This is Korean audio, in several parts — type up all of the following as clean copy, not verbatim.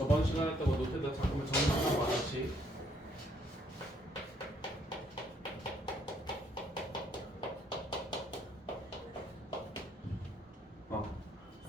저번 시간에 했던 거 노트에다 잠깐만 정리하고 와야지.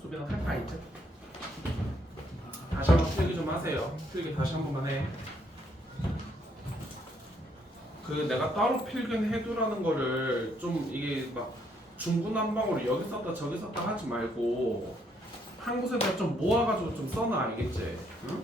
수빈아 할까 이제? 다시 한번 필기 좀 하세요. 필기 다시 한 번만 해. 그 내가 따로 필기는 해두라는 거를 좀 이게 막 중구난방으로 여기 썼다 저기 썼다 하지 말고 한 곳에다 좀 모아가지고 좀 써놔. 알겠지? 응?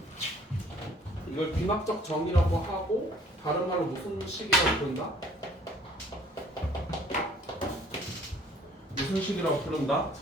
이걸 귀납적 정의라고 하고 다른 말로 무슨 식이라고 부른다? 무슨 식이라고 부른다?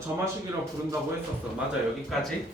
점화식이라고 부른다고 했었어. 맞아, 여기까지.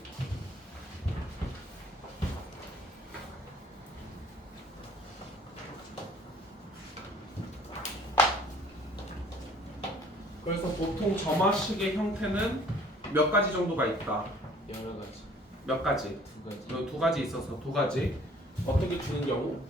그래서 보통 점화식의 형태는 몇 가지 정도가 있다. 여러 가지. 몇 가지? 두 가지 있어서 두 가지. 어떻게 주는 경우?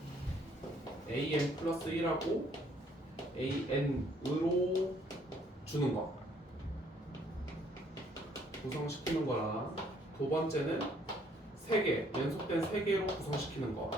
an 플러스 1하고 an으로 주는 거. 구성시키는 거랑 두 번째는 3개, 연속된 3개로 구성시키는 거.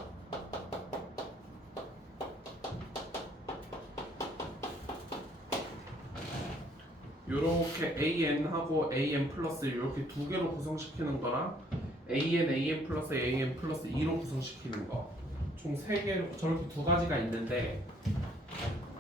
요렇게 an하고 an 플러스 이렇게 두 개로 구성시키는 거랑 an 플러스 2로 구성시키는 거. 총 3개로 저렇게 두 가지가 있는데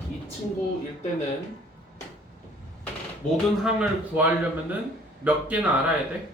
이 친구일 때는 모든 항을 구하려면은 몇 개나 알아야 돼?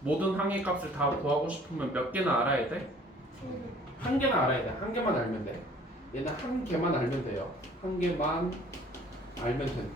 모든 항의 값을 다 구하고 싶으면 몇 개나 알아야 돼? 한 개나 알아야 돼. 한 개만 알면 돼. 얘는 한 개만 알면 돼요. 한 개만 알면 돼.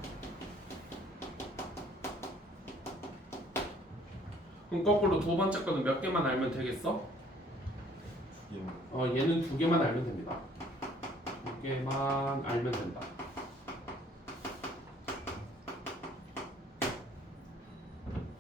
그럼 거꾸로 두 번째 거는 몇 개만 알면 되겠어? 얘는 두 개만 알면 됩니다. 두 개만 알면 된다.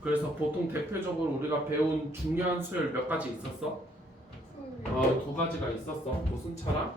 그래서 보통 대표적으로 우리가 배운 중요한 수열 몇 가지 있었어? 두 가지가 있었어. 무슨 차랑?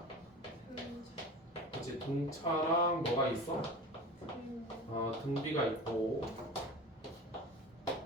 그치, 등차랑 뭐가 있어? 등비가 있고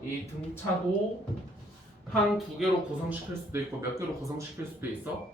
이 등차도 항 두 개로 구성시킬 수도 있고 몇 개로 구성시킬 수도 있어?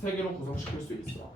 3개로 구성시킬 수 있어.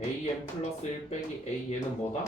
an 플러스 1 빼기 a는 뭐다?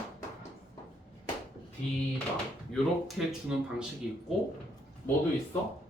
D다. 이렇게 주는 방식이 있고 뭐도 있어?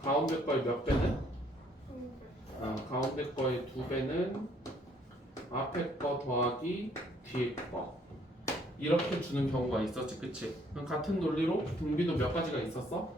가운데 거의 몇 배는? 가운데 거의 2배는 앞에 거 더하기 뒤에 거. 이렇게 주는 경우가 있었지, 그치? 그럼 같은 논리로 등비도 몇 가지가 있었어?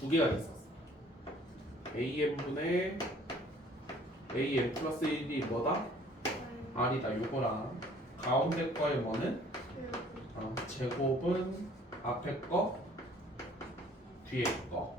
2개가 있었어. an분의 an 플러스 1이 뭐다? r이다. 요거랑 가운데 거의 뭐는? 제곱은 앞에 거, 뒤에 거.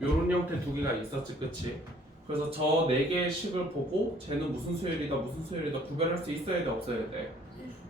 요런 형태 2개가 있었지, 그치? 그래서 저 4개의 식을 보고 쟤는 무슨 수열이다, 무슨 수열이다 구별할 수 있어야 돼, 없어야 돼?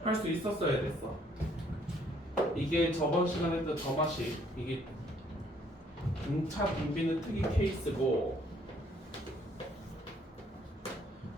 할 수 있었어야 됐어. 이게 저번 시간에 했던 점화식. 이게 등차 등비는 특이 케이스고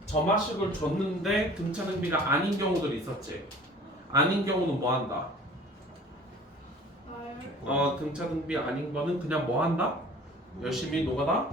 점화식을 줬는데 등차 등비가 아닌 경우들이 있었지. 아닌 경우는 뭐 한다? 등차 등비 아닌 거는 그냥 뭐 한다? 열심히 노가다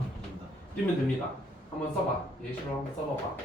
뛰면 됩니다. 한번 써봐. 예시로 한번 써봐봐.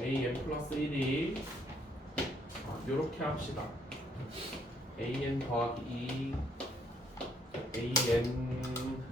an 플러스 1이 요렇게 합시다. an 더하기 2 an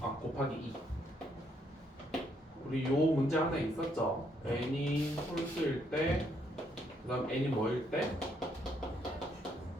곱하기 2. 우리 요 문제 하나 있었죠? n이 홀수일 때, 그 다음 n이 뭐일 때?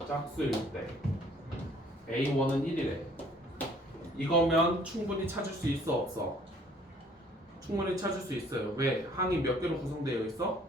짝수일 때. a1은 1이래. 이거면 충분히 찾을 수 있어, 없어? 충분히 찾을 수 있어요. 왜? 항이 몇 개로 구성되어 있어?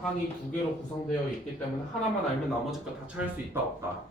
항이 2개로 구성되어 있기 때문에 하나만 알면 나머지 거 다 찾을 수 있다, 없다?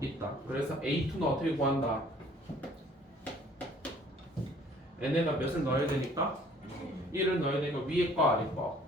있다. 그래서 A2는 어떻게 구한다? n에다 몇을 넣어야 되니까? 1을 넣어야 되니까 위에 거 아래 거?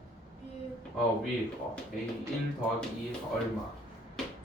위에 거. A1 더하기 2에서 얼마?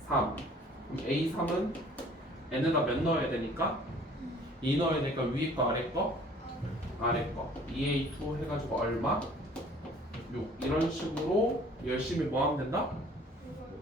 3. 그럼 A3은 n에다 몇 넣어야 되니까? 2 넣어야 되니까 위에 거 아래 거? 아래 거. 2A2 해가지고 얼마? 6. 이런 식으로 열심히 뭐 하면 된다?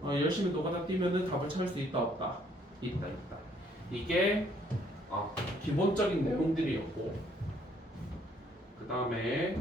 열심히 노가다 뛰면은 답을 찾을 수 있다 없다? 있다. 이게 기본적인 내용들이었고 그 다음에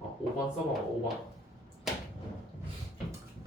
5번 써봐. 5번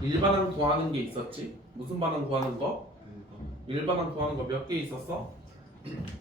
일반항 구하는 게 있었지? 무슨 반항 구하는 거? 일반항 구하는 거 몇 개 있었어?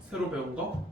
새로 배운 거?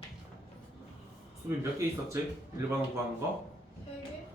수비 몇 개 있었지? 일반항 구하는 거? 3개?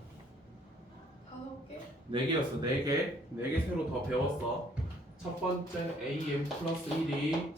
5개? 4개였어. 4개 새로 더 배웠어. 첫 번째 AM 플러스 1이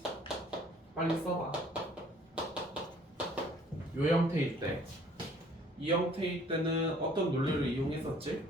빨리 써봐. 요 형태일 때, 이 형태일 때는 어떤 논리를 이용했었지?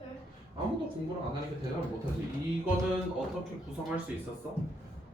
네. 아무도 공부를 안 하니까 대답을 못하지. 이거는 어떻게 구성할 수 있었어?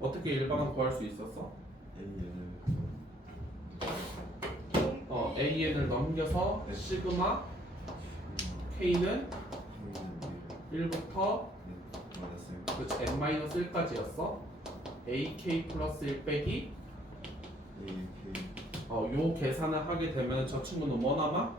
어떻게 일반항 구할 수 있었어? AN을 넘겨서 시그마 K는 1부터 그치 n-1까지였어. AK 플러스 1 빼기 요 계산을 하게 되면 저 친구는 뭐 남아?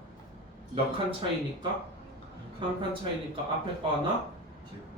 몇 칸 차이니까? 한 칸 차이니까 앞에 거 하나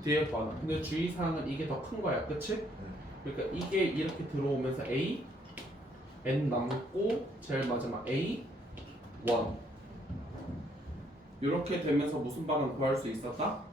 뒤에 거 하나. 근데 주의사항은 이게 더 큰 거야, 그치? 그러니까 이게 이렇게 들어오면서 A N 남고 제일 마지막 A 1 이렇게 되면서 무슨 반항 구할 수 있었다?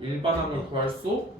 일반항을 구할 수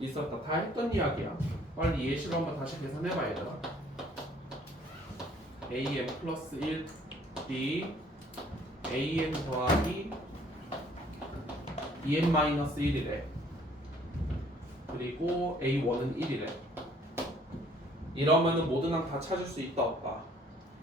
있었다. 다 했던 이야기야. 빨리 예시로 한번 다시 계산해봐 얘들아. AN 플러스 1 B AN 더하기 EN 마이너스 1이래. 그리고 A1은 1이래. 이러면은 모든 항 다 찾을 수 있다 없다?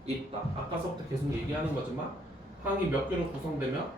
있다. 아까서부터 계속 얘기하는 거지만 항이 몇 개로 구성되면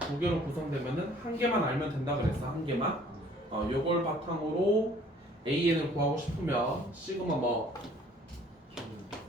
2개로 구성되면은 한 개만 알면 된다 그랬어. 한 개만. 요걸 바탕으로 AN을 구하고 싶으면 시그마 뭐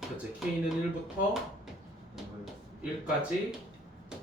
그치 K는 1부터 1까지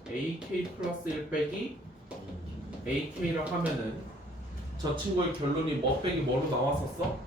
AK 플러스 1 빼기 AK를 하면은 저 친구의 결론이 뭐 빼기 뭐로 나왔었어?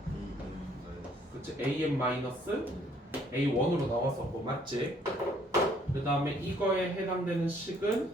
그치 AM 마이너스 A1으로 나왔었고 맞지? 그 다음에 이거에 해당되는 식은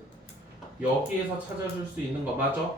여기에서 찾아줄 수 있는 거 맞아?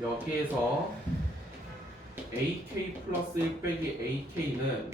여기에서 AK 플러스 1 빼기 AK는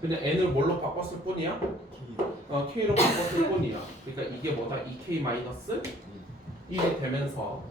그냥 N을 뭘로 바꿨을 뿐이야? K로 바꿨을 뿐이야. 그러니까 이게 뭐다? 2K 마이너스 1이 되면서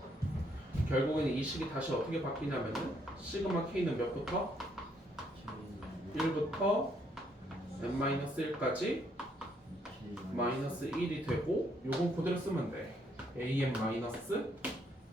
결국에는 이 식이 다시 어떻게 바뀌냐면은 시그마 K는 몇부터? 1부터 n-1까지 마이너스 1이 되고 요건 그대로 쓰면 돼. am 마이너스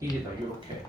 1이다. 요렇게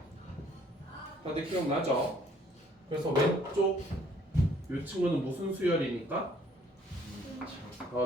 다들 기억나죠? 그래서 왼쪽 요 친구는 무슨 수열이니까?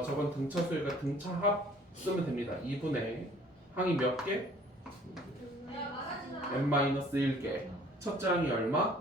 저건 등차 수열이니까 등차 합 쓰면 됩니다. 2분의 항이 몇 개? n-1개. 첫째 항이 얼마?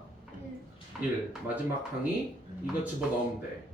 1. 마지막 항이 이거 집어넣으면 돼.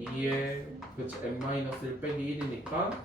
2에 그치 n-1 빼기 1이니까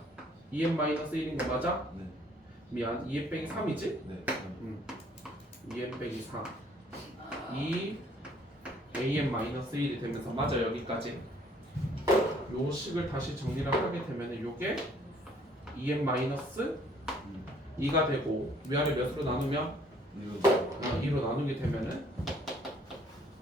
2n-1인 거 맞아? 네. 미안 2n 빼기 3이지? 네. 2n 빼기 3 2 an-1이 되면서 맞아 여기까지. 요 식을 다시 정리를 하게 되면 요게 2n-2가 되고 위아래 몇으로 나누면 2로 나누게 되면은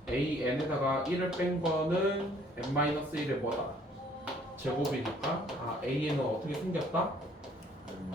AN에다가 1을 뺀 거는 n-1의 뭐다? 제곱이니까 AN은 어떻게 생겼다?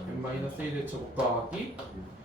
n-1의 제곱 더하기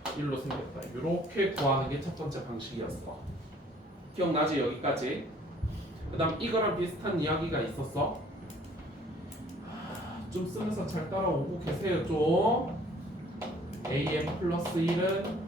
1로 생겼다. 이렇게 구하는 게 첫 번째 방식이었어. 기억나지? 여기까지. 그 다음 이거랑 비슷한 이야기가 있었어. 좀 쓰면서 잘 따라오고 계세요 좀. AN 플러스 1은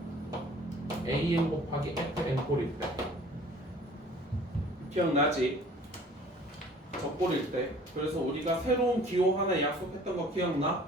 AN 곱하기 FN 꼴일 때 기억나지? 적꼴일 때. 그래서 우리가 새로운 기호 하나 약속했던 거 기억나?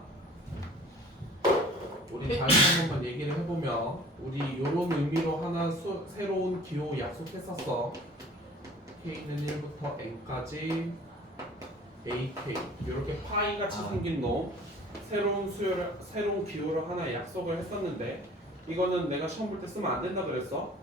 우리 다시 한 번만 얘기를 해보면 우리 요런 의미로 하나 새로운 기호 약속했었어. K는 1부터 N까지 AK 이렇게 파이 같이 생긴 놈 새로운 기호를 하나 약속을 했었는데 이거는 내가 시험 볼 때 쓰면 안 된다 그랬어.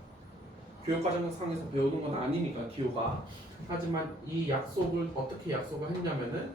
교육과정상에서 배우는 건 아니니까 기호가. 하지만 이 약속을 어떻게 약속을 했냐면은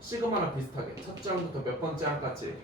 시그마랑 비슷하게 첫째 항부터 몇 번째 항까지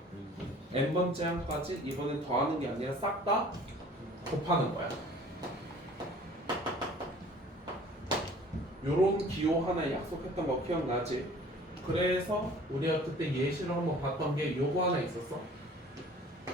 n번째 항까지 이번엔 더하는 게 아니라 싹 다 곱하는 거야. 요런 기호 하나 약속했던 거 기억나지? 그래서 우리가 그때 예시를 한번 봤던 게 요거 하나 있었어.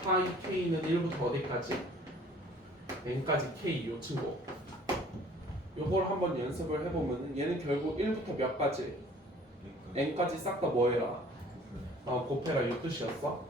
파이 k는 1부터 어디까지? n까지 k 요 친구. 요걸 한번 연습을 해보면 얘는 결국 1부터 몇 가지? n까지 싹 다 뭐해라? 곱해라 이 뜻이었어.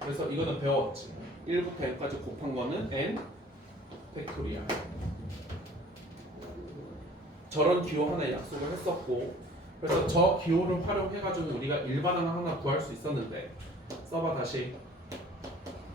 그래서 이거는 배웠지. 1부터 n까지 곱한 거는 n 팩토리얼. 저런 기호 하나 약속을 했었고, 그래서 저 기호를 활용해가지고 우리가 일반항 하나 구할 수 있었는데, 써봐 다시.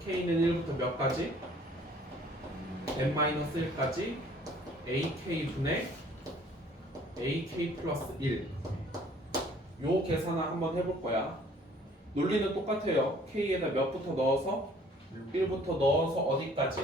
k는 1부터 몇 가지? n-1까지 ak분의 ak 플러스 1. 요 계산을 한번 해볼 거야. 논리는 똑같아요. k에다 몇부터 넣어서 1부터 넣어서 어디까지?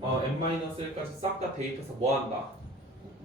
n-1까지 싹 다 대입해서 뭐 한다?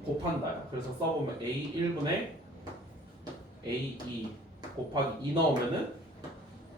곱한다요. 그래서 써보면 a1분의 a2 곱하기 2 넣으면은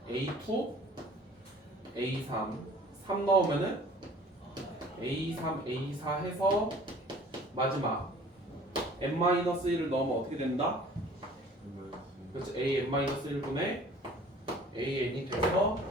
a2 a3 3 넣으면은 a3 a4 해서 마지막 n-1을 넣으면 어떻게 된다? 그렇지. an-1분의 an이 돼서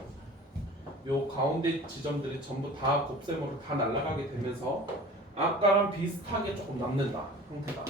요 가운데 지점들이 전부 다 곱셈으로 다 날아가게 되면서 아까랑 비슷하게 조금 남는다 형태가.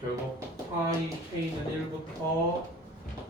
결국 파이 k는 1부터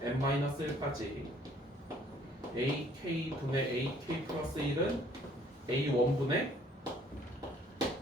n-1까지 ak분의 ak 플러스 1은 a1분의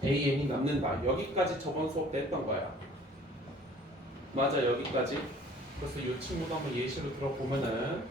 an이 남는다. 여기까지 저번 수업 때 했던 거야. 맞아, 여기까지. 그래서 이 친구도 한번 예시를 들어보면은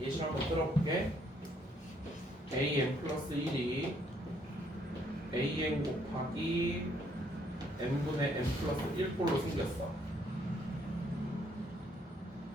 예시를 한번 들어볼게. an 플러스 1이 an 곱하기 n분의 n 플러스 1꼴로 생겼어.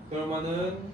그러면은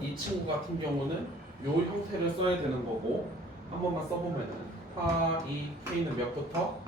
이 친구 같은 경우는 요 형태를 써야 되는 거고, 한 번만 써보면은 파이 k는 몇부터?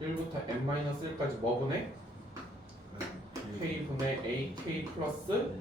1부터 n-1까지 뭐분의? k분의 ak 플러스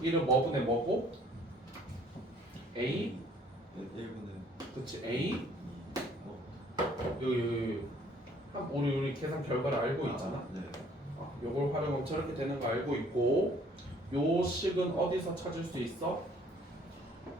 1은 뭐분의 뭐고? a? 1분의 그치, a? 여기 우리 계산 결과를 알고 있잖아. 네. 요걸 활용하면 저렇게 되는 거 알고 있고, 요 식은 어디서 찾을 수 있어?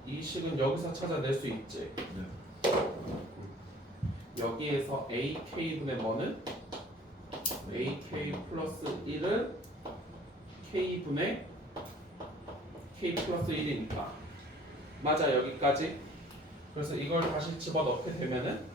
이 식은 여기서 찾아낼 수 있지. 네. 여기에서 ak분의 뭐는? ak 플러스 1은 k분의 k 플러스 1이니까 맞아, 여기까지. 그래서 이걸 다시 집어넣게 되면은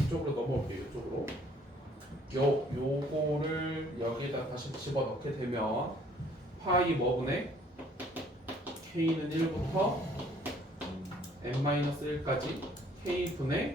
이쪽으로 넘어올게요. 이쪽으로 요거를 여기에다 다시 집어넣게 되면 파이 뭐분의 k는 1부터 n-1까지 k분의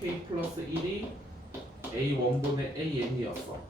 k 플러스 1이 a1분의 an이었어.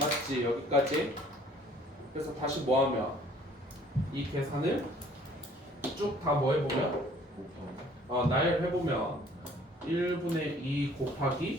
맞지? 여기까지. 그래서 다시 뭐하면 이 계산을 쭉 다 뭐 해보면 나열해보면 1분의 2 곱하기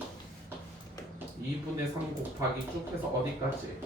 2분의 3 곱하기 쭉 해서 어디까지?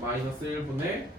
마이너스 1분의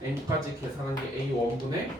n까지 계산한 게 a1분의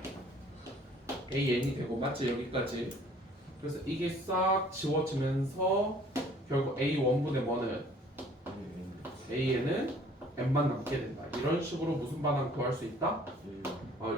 an이 되고, 맞지? 여기까지. 그래서 이게 싹 지워지면서 결국 a1분의 뭐는? an은 n만 남게 된다. 이런 식으로 무슨 반항 구할 수 있다?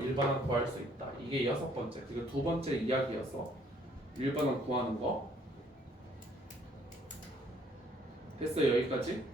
일반항 구할 수 있다. 이게 여섯 번째. 그리고 두 번째 이야기여서 일반항 구하는 거. 됐어, 여기까지.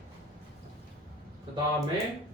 그 다음에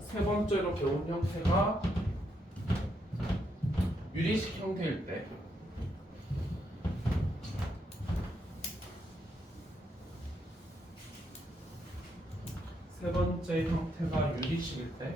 세 번째로 배운 형태가 유리식 형태일 때. 세 번째 형태가 유리식일 때.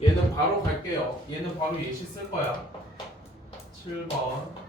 얘는 바로 갈게요. 얘는 바로 예시 쓸 거야. 7번.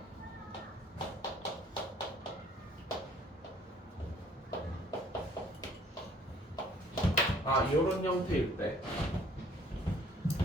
이런 형태일 때.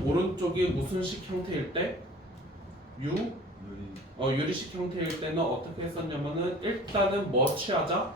오른쪽이 무슨 식 형태일 때? 유리식 형태일 때는 어떻게 했었냐면은 일단은 뭐 취하자?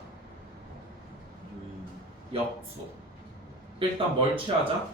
역수. 일단 뭘 취하자?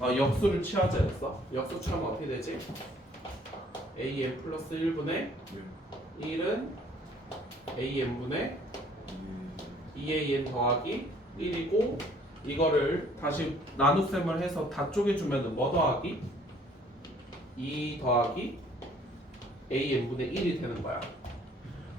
역수를 취하자였어. 역수 취하면 어떻게 되지? an 플러스 1분의 1은 an분의 2an 더하기 1이고 이거를 다시 나눗셈을 해서 다 쪼개주면은 뭐 더하기? 2 더하기 an분의 1이 되는 거야.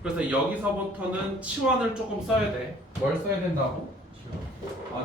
그래서 여기서부터는 치환을 조금 써야 돼. 뭘 써야 된다고?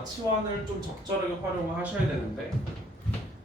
치환을 좀 적절하게 활용을 하셔야 되는데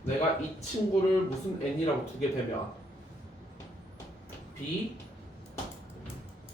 내가 이 친구를 무슨 n이라고 두게 되면 b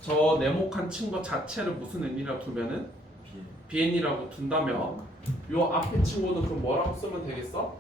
저 네모칸 친구 자체를 무슨 n이라고 두면은 bn이라고 둔다면 요 앞에 친구는 그럼 뭐라고 쓰면 되겠어?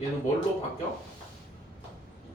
얘는 뭘로 바뀌어?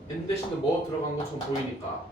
n 대신에 뭐 들어간 것처럼 보이니까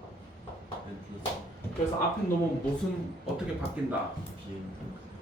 그래서 앞에 놈은 무슨 어떻게 바뀐다?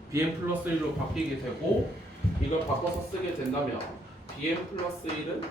bn 플러스 1로 바뀌게 되고 이걸 바꿔서 쓰게 된다면 bn 플러스 1은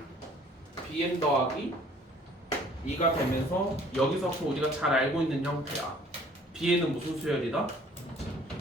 bn 더하기 2가 되면서 여기서 우리가 잘 알고 있는 형태야. bn은 무슨 수열이다?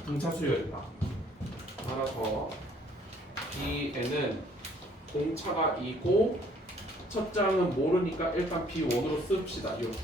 등차 수열이다. 따라서 bn은 공차가 2고 첫 장은 모르니까 일단 b1으로 씁시다. 이렇게.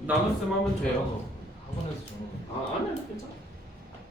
나눗셈 하면 돼요. 학원에서 정말 아니야 괜찮아.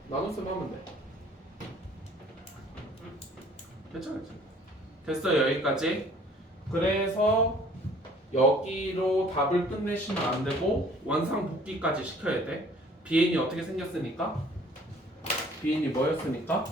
나눗셈 하면 돼. 괜찮아. 됐어요 여기까지. 그래서 여기로 답을 끝내시면 안 되고 원상복귀까지 시켜야 돼. bn이 어떻게 생겼으니까? bn이 뭐였으니까?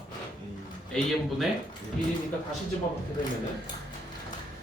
an분의 1이니까 다시 집어넣게 되면은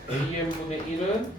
an분의 1은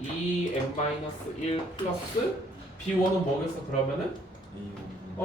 2n-1 플러스 b1은 뭐겠어 그러면은?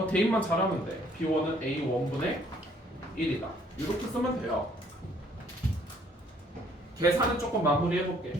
대입만 잘하면 돼. b1은 a1분의 1이다. 이렇게 쓰면 돼요. 계산은 조금 마무리해볼게.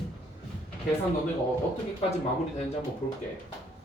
계산 너네가 어떻게까지 마무리되는지 한번 볼게.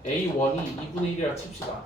a1이 2분의 1이라 칩시다.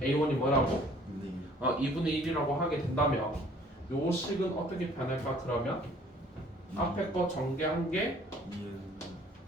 a1이 뭐라고? 2분의 1이라고 하게 된다면 요 식은 어떻게 변할까 그러면? 앞에 거 전개한 게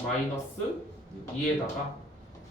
마이너스 2에다가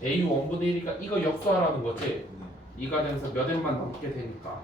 a1분의 1이니까 이거 역수하라는 거지. 2가 되면서 몇 n만 남게 되니까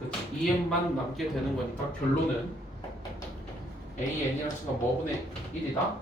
그치? 2n만 남게 되는 거니까 결론은 an이랑 치면 뭐분의 1이다?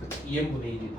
그치? 2n분의 1이다.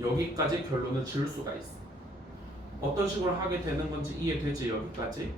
여기까지 결론을 지을 수가 있어. 어떤 식으로 하게 되는 건지 이해되지 여기까지?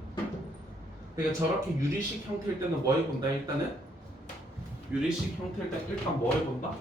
그러니까 저렇게 유리식 형태일 때는 뭐 해본다? 일단은 유리식 형태일 때 일단 뭐 해본다?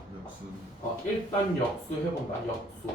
일단 역수 해본다. 역수.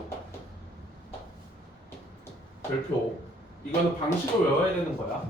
별표. 이거는 방식을 외워야 되는 거야.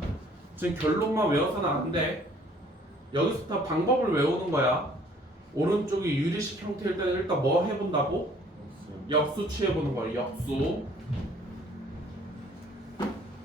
지금 결론만 외워서는 안 돼. 여기서부터 방법을 외우는 거야. 오른쪽이 유리식 형태일 때는 일단 뭐 해본다고? 역수 취해보는 거야. 역수.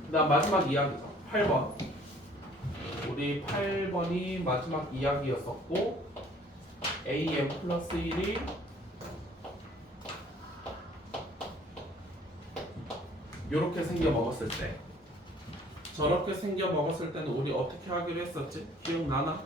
그다음 마지막 이야기죠. 8번. 우리 8번이 마지막 이야기였었고 an 플러스 1이 요렇게 생겨 먹었을 때 저렇게 생겨 먹었을 때는 우리 어떻게 하기로 했었지? 기억나나?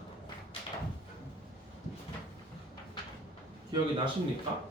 기억이 나십니까?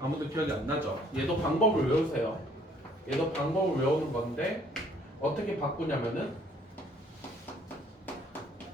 아무도 기억이 안 나죠? 얘도 방법을 외우세요. 얘도 방법을 외우는 건데 어떻게 바꾸냐면은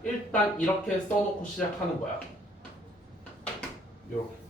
일단 이렇게 써놓고 시작하는 거야. 요렇게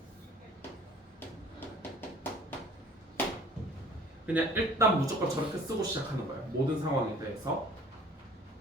그냥 일단 무조건 저렇게 쓰고 시작하는 거야. 모든 상황에 대해서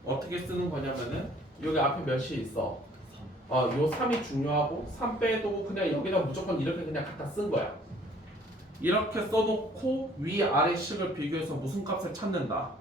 어떻게 쓰는 거냐면은 여기 앞에 몇이 있어? 요 3이 중요하고 3 빼도 그냥 여기다 무조건 이렇게 그냥 갖다 쓴 거야. 이렇게 써놓고 위아래 식을 비교해서 무슨 값을 찾는다?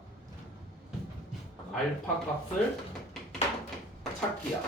알파 값을 찾기야.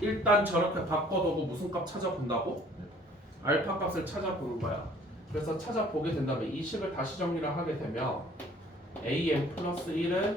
일단 저렇게 바꿔두고 무슨 값 찾아본다고? 알파 값을 찾아보는 거야. 그래서 찾아보게 된다면 이 식을 다시 정리를 하게 되면 an 플러스 1은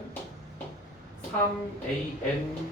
3an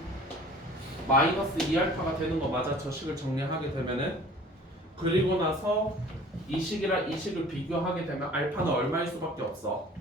마이너스 2알파가 되는 거 맞아? 저 식을 정리하게 되면은 그리고 나서 이 식이랑 이 식을 비교하게 되면 알파는 얼마일 수밖에 없어?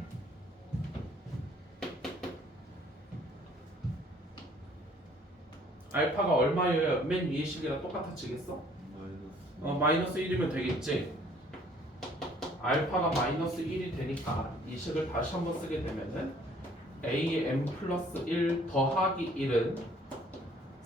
알파가 얼마여야 맨 위의 식이랑 똑같아지겠어? 마이너스 1이면 되겠지. 알파가 마이너스 1이 되니까 이 식을 다시 한번 쓰게 되면은 am 플러스 1 더하기 1은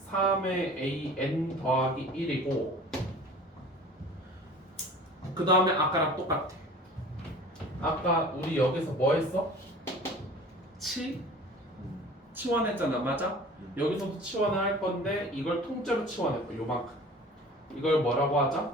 3의 an 더하기 1이고 그 다음에 아까랑 똑같아. 아까 우리 여기서 뭐 했어? 치환했잖아, 맞아? 여기서도 치환을 할 건데 이걸 통째로 치환했고 요만큼. 이걸 뭐라고 하자?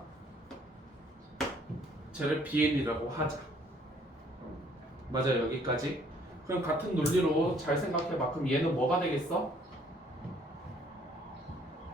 쟤를 bn이라고 하자. 맞아, 여기까지. 그럼 같은 논리로 잘 생각해봐. 그럼 얘는 뭐가 되겠어?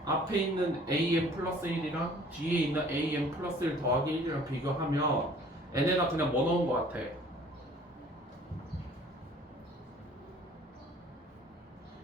앞에 있는 am 플러스 1이랑 뒤에 있는 am 플러스 1 더하기 1이랑 비교하면 n에다 그냥 뭐 넣은 것 같아?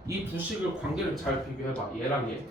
이 두 식을 관계를 잘 비교해봐. 얘랑 얘.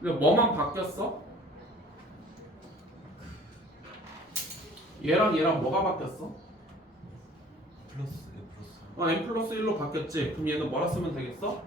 근데 뭐만 바뀌었어? 얘랑 얘랑 뭐가 바뀌었어? 플러스 n 플러스 1로 바뀌었지. 그럼 얘는 뭐라 쓰면 되겠어?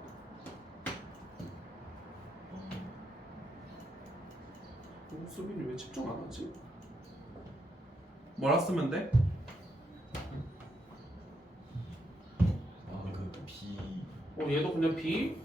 수빈이 왜 집중 안 하지? 뭐라 쓰면 돼? 그 B 얘도 그냥 b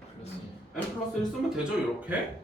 플러스 n 플러스 1 쓰면 되죠, 이렇게?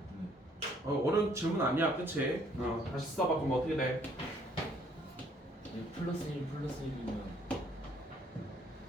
어려운 질문 아니야, 그치? 다시 써봐. 그럼 어떻게 돼? 플러스 1 플러스 1이면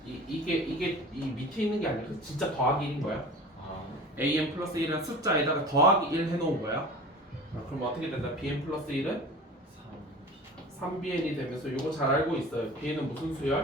이게 이 밑에 있는 게 아니라 진짜 더하기 1인 거야. 아 am 플러스 1은 숫자에다가 더하기 1 해놓은 거야. 그럼 어떻게 된다? bn 플러스 1은 3bn이 되면서 이거 잘 알고 있어요. bn은 무슨 수열?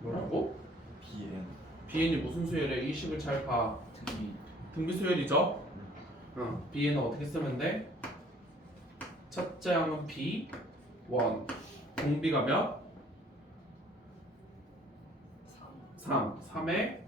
뭐라고? BN bn이 무슨 수열이야? 이 식을 잘 봐. 등비 등비 수열이죠? bn은 어떻게 쓰면 돼? 첫째 항은 b 1 공비가 몇? 3 3에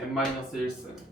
n-1승.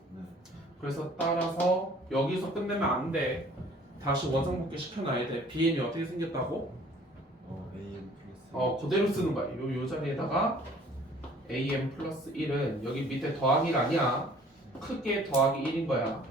그래서 따라서 여기서 끝내면 안 돼. 다시 원상복귀 시켜놔야 돼. bn이 어떻게 생겼다고? AM 플러스 그대로 쓰는 거야. 요 자리에다가 am 플러스 1은 여기 밑에 더하기가 아니야. 크게 더하기 1인 거야.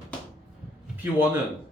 b1은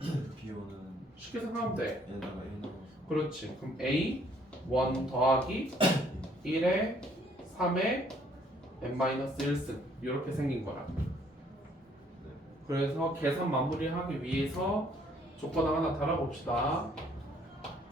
B1은 쉽게 생각하면 돼. N에다가 A 넣어서 그렇지. 그럼 a 1 더하기 1에 3에 n-1승 이렇게 생긴 거야. 그래서 계산 마무리하기 위해서 조건을 하나 달아봅시다.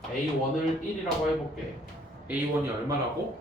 a1을 1이라고 해볼게. a1이 얼마라고?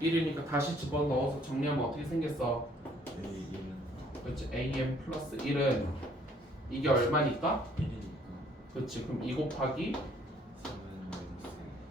1이니까 다시 집어넣어서 정리하면 어떻게 생겼어? A1은 그렇지. am 플러스 1은 이게 얼마니까? 1이니까 그렇지. 그럼 2 곱하기 3은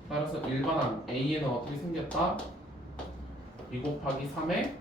마이너스 따라서 일반항 a는 어떻게 생겼다? 2 곱하기 3에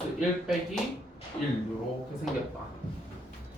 N-1 1 빼기 1 이렇게 생겼다.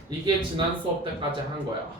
이게 지난 수업 때까지 한 거야.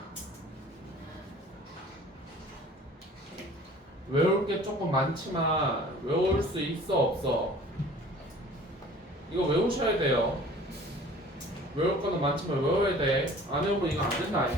외울 게 조금 많지만 외울 수 있어 없어? 이거 외우셔야 돼요. 외울 거는 많지만 외워야 돼. 안 외우면 이거 안 된다.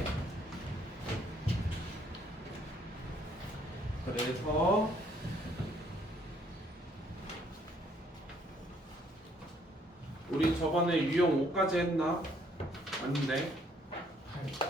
그래서 우리 저번에 유형 5까지 했나? 아닌데.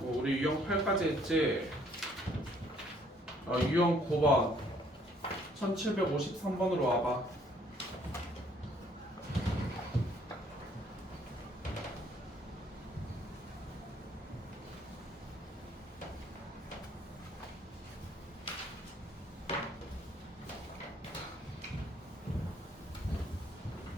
우리 유형 8까지 했지. 유형 9번 1753번으로 와봐.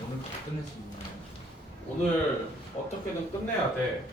오늘 끝낼 수 있나요? 오늘 어떻게든 끝내야 돼.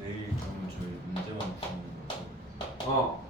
내일 그러면 저희 문제만 푸는 거죠?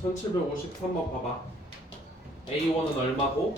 1753번 봐봐. A1은 얼마고?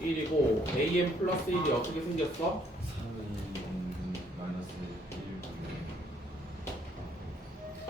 1이고 AM 플러스 1이 어떻게 생겼어? 3은 마이너스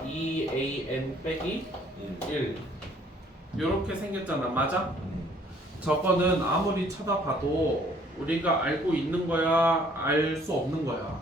1 2AN 빼기 1 1 이렇게 생겼잖아. 맞아? 저거는 아무리 쳐다봐도 우리가 알고 있는 거야? 알 수 없는 거야?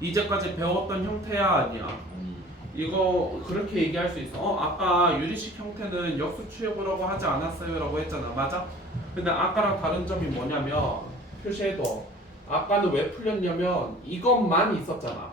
이제까지 배웠던 형태야? 아니야? 아니 이거 그렇게 얘기할 수 있어. 아까 유리식 형태는 역수 취업이라고 하지 않았어요? 라고 했잖아. 맞아? 근데 아까랑 다른 점이 뭐냐면 표시해도 아까는 왜 풀렸냐면 이것만 있었잖아.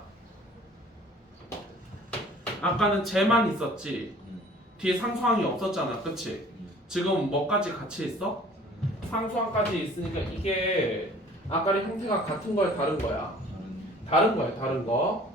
아까는 쟤만 있었지. 뒤에 상수항이 없었잖아. 그치? 지금 뭐까지 같이 있어? 상수항까지 있으니까 이게 아까랑 형태가 같은 거야 다른 거야? 다른 거야 다른 거.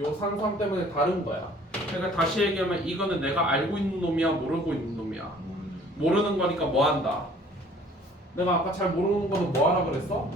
요 상수항 때문에 다른 거야. 그러니까 다시 얘기하면 이거는 내가 알고 있는 놈이야 모르고 있는 놈이야? 모르는 거니까 뭐 한다? 내가 아까 잘 모르는 거는 뭐 하라 그랬어?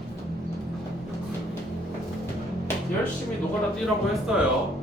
열심히 노가다 뛰라고 했어요.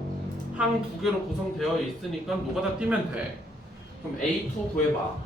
항 두 개로 구성되어 있으니까 노가다 뛰면 돼. 그럼 A2 구해봐.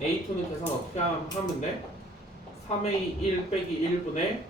A2는 계산 어떻게 하면 돼? 3A 1 빼기 1분의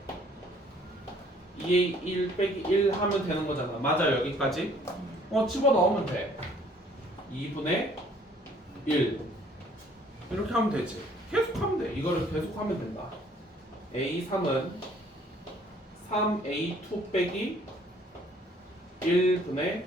2A 1 빼기 1 하면 되는 거잖아. 맞아 여기까지? 집어넣으면 돼. 2분의 1 이렇게 하면 되지. 계속 하면 돼. 이거를 계속 하면 된다. A3은 3A2 빼기 1분의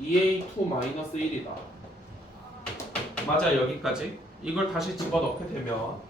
2A2 마이너스 1이다. 맞아 여기까지? 이걸 다시 집어넣게 되면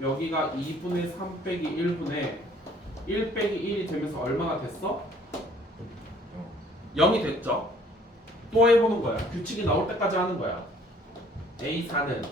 여기가 2분의 3 빼기 1분의 1 빼기 1이 되면서 얼마가 됐어? 0이 됐죠? 또 해보는 거야. 규칙이 나올 때까지 하는 거야. A4는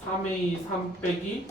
3A3 빼기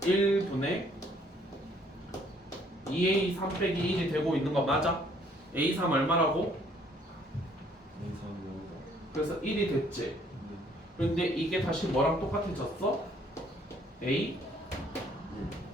1분의 2A3 빼기 1이 되고 있는 거 맞아? A3 얼마라고? 그래서 1이 됐지. 근데 이게 다시 뭐랑 똑같아졌어? A?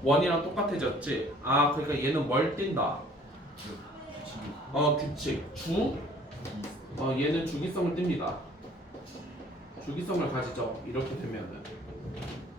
1이랑 똑같아졌지. 그러니까 얘는 뭘 띈다? 규칙. 주? 얘는 주기성을 띱니다. 주기성을 가지죠. 이렇게 되면은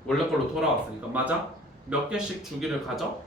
원래 걸로 돌아왔으니까 맞아? 몇 개씩 주기를 가져?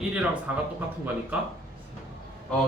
1이랑 4가 똑같은 거니까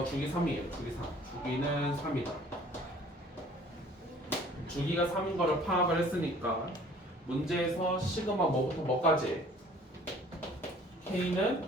주기 3이에요. 주기 3. 주기는 3이다. 주기가 3인 거를 파악을 했으니까 문제에서 시그마 뭐부터 뭐까지? K는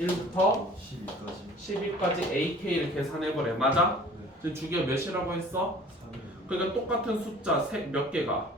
1부터 12까지 AK를 계산해보래. 맞아? 지금 주기가 몇이라고 했어? 그러니까 똑같은 숫자 몇 개가?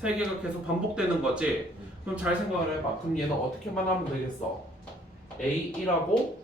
3개가 계속 반복되는 거지? 그럼 잘 생각을 해봐. 그럼 얘는 어떻게만 하면 되겠어? A1하고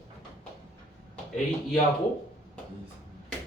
A2하고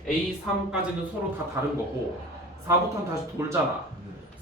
A3까지는 서로 다 다른 거고 4부터는 다시 돌잖아.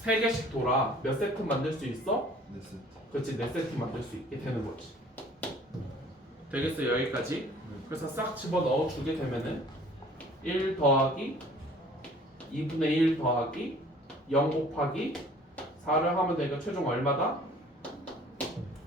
3개씩 돌아. 몇 세트 만들 수 있어? 그렇지, 4세트 만들 수 있게 되는 거지. 되겠어 여기까지? 그래서 싹 집어넣어 주게 되면은 1 더하기 2분의 1 더하기 0 곱하기 4를 하면 되니까 최종 얼마다?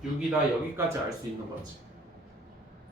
6이다. 여기까지 알 수 있는 거지.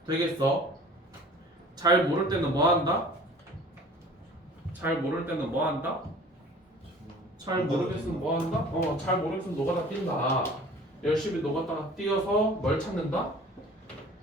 되겠어? 잘 모를 때는 뭐 한다? 잘 모를 때는 뭐 한다? 잘 모르겠으면 뭐 한다? 잘 모르겠으면 노가다 뛴다. 열심히 노가다 뛰어서 뭘 찾는다?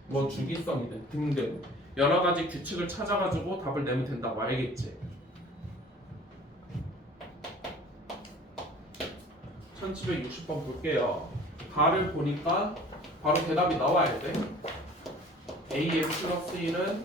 뭐 주기성이든 등등 여러 가지 규칙을 찾아가지고 답을 내면 된다고. 알겠지? 1760번 볼게요. 답을 보니까 바로 대답이 나와야 돼. AN 플러스 1은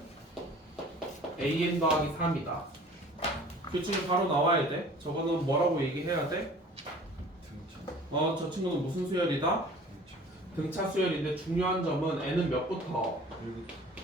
AN 더하기 3이다. 규칙이 바로 나와야 돼. 저거는 뭐라고 얘기해야 돼? 저 친구는 무슨 수열이다? 등차 수열인데 중요한 점은 N은 몇부터?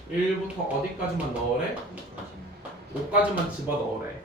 1부터 어디까지만 넣으래? 5까지만 집어넣으래.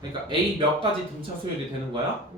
그러니까 A 몇 가지 등차 수열이 되는 거야?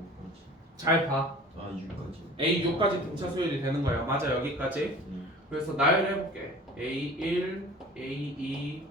잘 봐. 6까지. A 6까지 등차 수열이 되는 거야. 맞아 여기까지. 그래서 나열해볼게. A1, A2,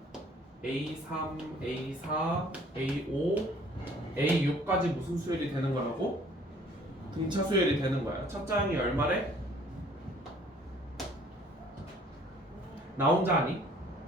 A3, A4, A5, A6까지 무슨 수열이 되는 거라고? 등차 수열이 되는 거야. 첫 장이 얼마래? 나 혼자 아니?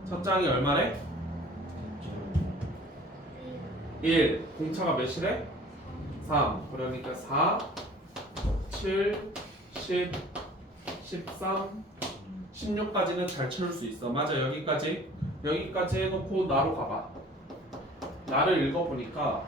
첫 장이 얼마래? 1. 공차가 몇이래? 3. 그러니까 4, 7, 10, 13, 16까지는 잘 채울 수 있어. 맞아 여기까지. 여기까지 해놓고 나로 가봐. 나를 읽어보니까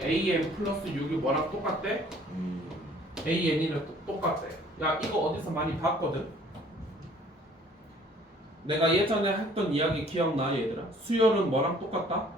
AN 플러스 6이 뭐랑 똑같대? AN이랑 똑같대. 야 이거 어디서 많이 봤거든? 내가 예전에 했던 이야기 기억나 얘들아? 수열은 뭐랑 똑같다?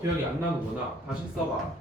기억이 안 나는구나. 다시 써봐.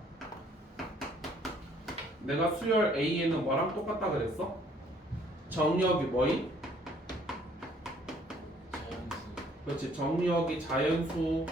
내가 수열 A에는 뭐랑 똑같다 그랬어? 정력이 뭐이? 자연수. 그렇지. 정력이 자연수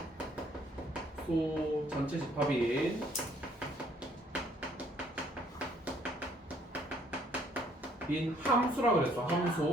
수 전체 집합인 함수라 그랬어. 함수.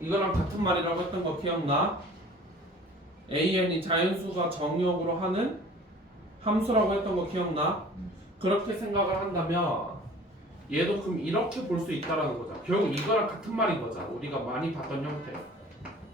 이거랑 같은 말이라고 했던 거 기억나? AN이 자연수가 정역으로 하는 함수라고 했던 거 기억나? 그렇게 생각을 한다면 얘도 그럼 이렇게 볼 수 있다라는 거잖아. 결국 이거랑 같은 말인 거잖아. 우리가 많이 봤던 형태.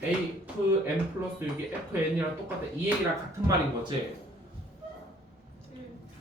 fn 플러스 6이 fn이랑 똑같아. 이 얘기랑 같은 말인 거지.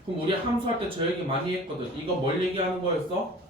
그럼 우리 함수할 때 저 얘기 많이 했거든. 이거 뭘 얘기하는 거였어?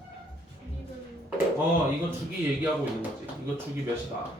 이거 주기 얘기하고 있는 거지. 이거 주기 몇이다?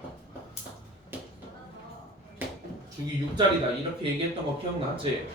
주기 6짜리다. 이렇게 얘기했던 거 기억나지?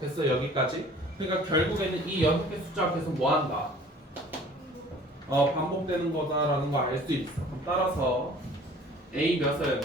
됐어 여기까지. 그러니까 결국에는 이 6개 숫자가 계속 뭐한다? 반복되는 거다라는 거 알 수 있어. 그럼 따라서 A 몇은?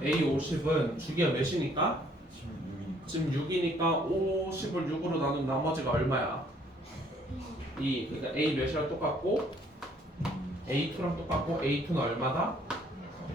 A 50은 주기가 몇이니까? 지금 6이니까 50을 6으로 나누면 나머지가 얼마야? 2. 그러니까 A 몇이랑 똑같고 A2랑 똑같고 A2는 얼마다?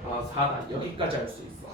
4다. 여기까지 할 수 있어.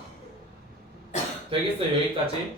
되겠어 여기까지?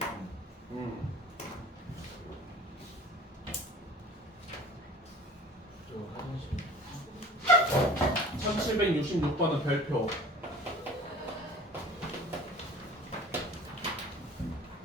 1766번은 별표.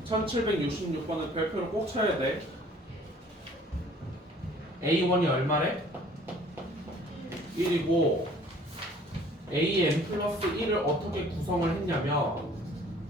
1766번은 별표를 꼭 쳐야 돼. A1이 얼마래? 1이고 AN 플러스 1을 어떻게 구성을 했냐면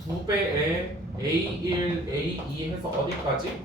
2배의 A1, A2 해서 어디까지?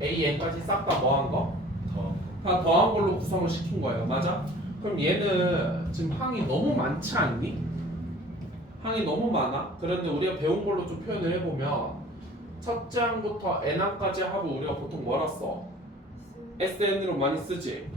AN까지 싹 다 뭐한 거? 다 더한 걸로 구성을 시킨 거예요. 맞아? 그럼 얘는 지금 항이 너무 많지 않니? 항이 너무 많아? 그런데 우리가 배운 걸로 좀 표현을 해보면 첫째 항부터 n항까지 하고 우리가 보통 뭐라 써? SN으로 많이 쓰지?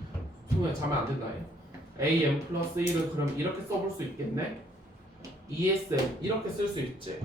순간에 자면 안 된다 얘. AN 플러스 1을 그럼 이렇게 써볼 수 있겠네? ESN 이렇게 쓸 수 있지?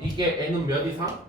이게 n은 몇 이상?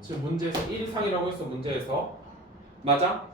지금 문제에서 1 이상이라고 했어. 문제에서 맞아?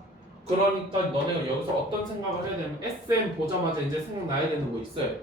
그러니까 너네가 여기서 어떤 생각을 해야 되냐면 SN 보자마자 이제 생각나야 되는 거 있어야 돼.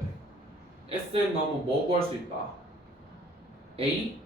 SN 나오면 뭐 구할 수 있다? A?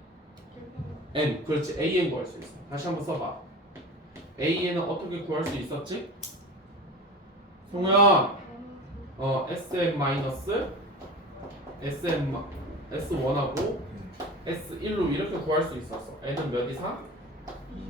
N. 그렇지. AN 구할 수 있어. 다시 한번 써봐. AN은 어떻게 구할 수 있었지? 송현 SM 마이너스 SM S1하고 S1로 이렇게 구할 수 있었어. N은 몇 이상?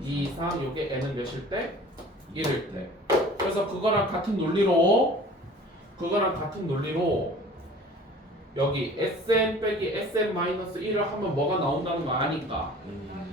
2 이상. 요게 N은 몇일 때? 1일 때. 그래서 그거랑 같은 논리로 여기 SM 빼기 SM 마이너스 1을 하면 뭐가 나온다는 거 아니까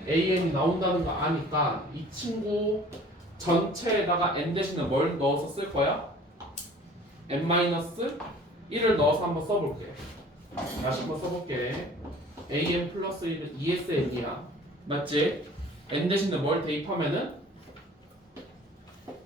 AN이 나온다는 거 아니까 이 친구 전체에다가 N 대신에 뭘 넣어서 쓸 거야? N 마이너스 1을 넣어서 한번 써볼게. 다시 한번 써볼게. AN 플러스 1은 ESN이야. 맞지? N 대신에 뭘 대입하면은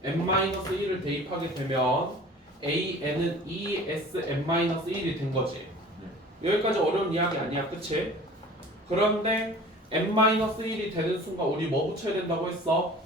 n-1을 대입하게 되면 AN은 ESN-1이 된 거지. 여기까지 어려운 이야기 아니야, 그치? 그런데 n-1이 되는 순간 우리 뭐 붙여야 된다고 했어?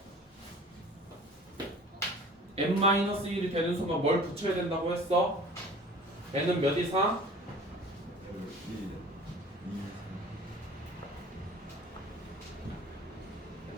n-1이 되는 순간 뭘 붙여야 된다고 했어? n은 몇 이상?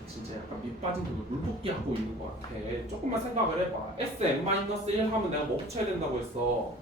진짜 약간 밑빠진 그거 물뽑기 하고 있는 것 같아. 조금만 생각을 해봐. Sn-1 하면 내가 뭐 붙여야 된다고 했어?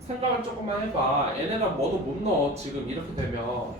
생각을 조금만 해봐. n에다 뭐도 못 넣어. 지금 이렇게 되면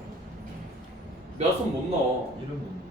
몇은 못 넣어.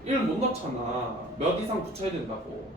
1 못 넣잖아. 몇 이상 붙여야 된다고?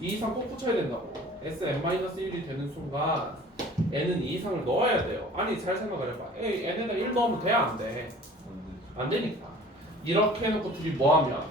2 이상 꼭 붙여야 된다고. Sn-1이 되는 순간 n은 2 이상을 넣어야 돼요. 아니 잘 생각을 해봐. n에다 1 넣으면 돼? 안 돼? 안 되니까. 이렇게 해놓고 둘이 뭐하면?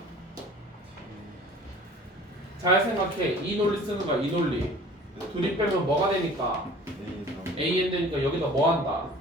잘 생각해. 이 논리 쓰는 거야. 이 논리. 둘이 빼면 뭐가 되니까? AN 되니까 여기다 뭐한다?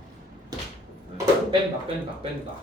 뺀다.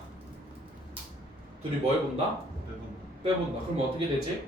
둘이 뭘 본다? 빼본다. 그럼 어떻게 되지?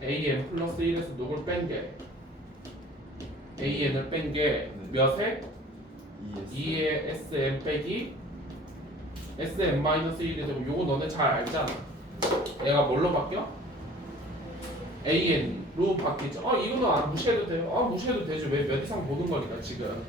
an 플러스 1에서 누굴 뺀 게? an을 뺀 게 몇에? 2의 sm 빼기 sm 마이너스 1이 되고 요거 너네 잘 알잖아. 얘가 뭘로 바뀌어? an로 바뀌죠. 이거는 안 무시해도 돼요. 무시해도 되지. 왜 몇 이상 보는 거니까 지금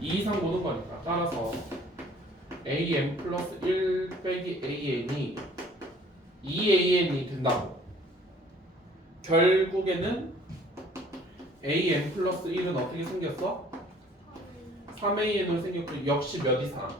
2 이상 보는 거니까. 따라서 am 플러스 1 빼기 an이 2an이 된다고. 결국에는 am 플러스 1은 어떻게 생겼어? 3an으로 생겼고 역시 몇 이상?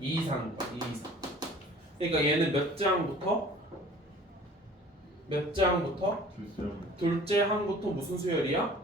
2 이상인 거야. 2 이상. 그러니까 얘는 몇 장부터? 몇 장부터? 둘째 항부터 무슨 수열이야?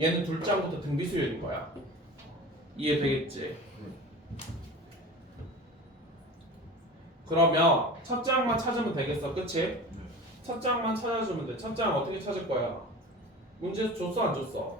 얘는 둘째 항부터 등비 수열인 거야. 이해되겠지? 그러면 첫 장만 찾으면 되겠어. 그치? 첫 장만 찾아주면 돼. 첫 장 어떻게 찾을 거야? 문제에서 줬어 안 줬어?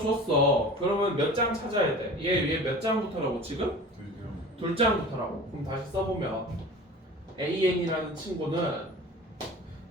줬어. 그러면 몇 장 찾아야 돼? 얘 몇 장부터라고 지금? 둘 장부터라고. 그럼 다시 써보면 an이라는 친구는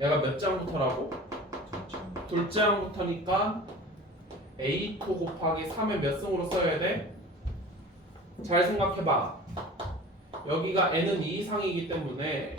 얘가 몇 장부터라고? 둘 장부터니까 a2 곱하기 3의 몇 승으로 써야 돼? 잘 생각해봐. 여기가 n은 2 이상이기 때문에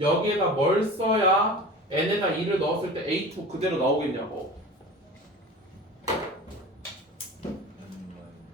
여기에다 뭘 써야 n에다 2를 넣었을 때 a2 그대로 나오겠냐고.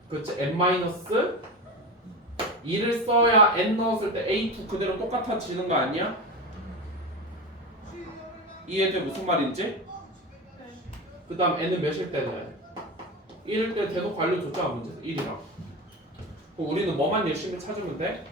그렇지. n-2를 써야 n 넣었을 때 a2 그대로 똑같아지는 거 아니야? 이해돼? 무슨 말인지? 그 다음 n은 몇일 때는? 1일 때 대독 관료 줬잖아. 문제에서 1이랑. 그럼 우리는 뭐만 열심히 찾으면 돼?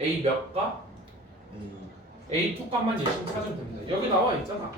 a 몇 가? a2 값만 열심히 찾으면 됩니다. 여기 나와 있잖아.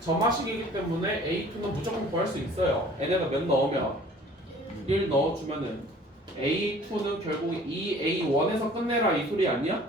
점화식이기 때문에 a2는 무조건 구할 수 있어요. n에다 몇 넣으면 1 넣어주면은 a2는 결국 이 a1에서 끝내라 이 소리 아니야?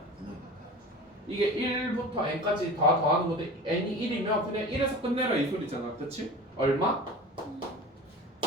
이게 1부터 n까지 다 더하는 건데 n이 1이면 그냥 1에서 끝내라 이 소리잖아. 그치? 얼마?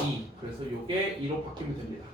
2. 그래서 요게 2로 바뀌면 됩니다.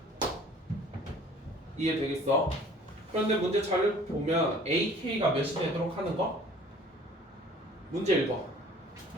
이해되겠어? 그런데 문제 잘 보면 AK가 몇이 되도록 하는 거? 문제 읽어.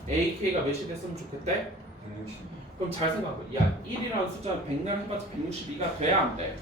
AK가 몇이 됐으면 좋겠대? 162. 그럼 잘 생각해. 야, 1이라는 숫자는 100날 해봤자 162가 돼야 안 돼?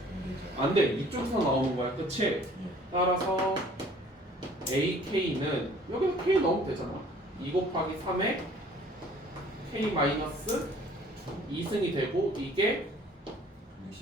안 돼. 이쪽에서 나오는 거야. 그치? 따라서 AK는 여기서 K 넣으면 되잖아. 2 곱하기 3에 K 마이너스 2승이 되고 이게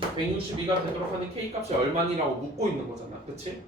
162가 되도록 하는 K 값이 얼마니라고 묻고 있는 거잖아. 그치?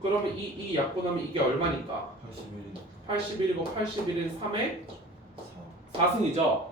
그러면 이 약분하면 이게 얼마니까? 81이고 81은 3에 4승이죠?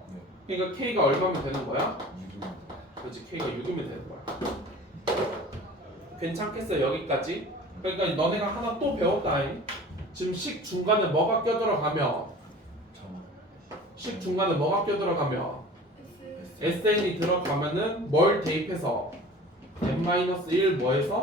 그러니까 K가 얼마면 되는 거야? 6. 그렇지. K가 6이면 되는 거야. 괜찮겠어 여기까지? 그러니까 너네가 하나 또 배웠다잉. 지금 식 중간에 뭐가 껴들어가면 식 중간에 뭐가 껴들어가면 SN이 들어가면은 뭘 대입해서 n-1 뭐해서?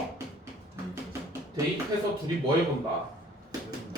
대입해서 둘이 뭐 해본다?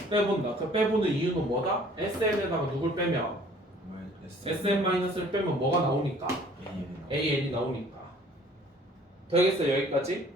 빼본다. 그 빼보는 이유는 뭐다? SN에다가 누굴 빼면? SN-를 빼면 뭐가 나오니까? AN이 나오니까. 되겠어 여기까지?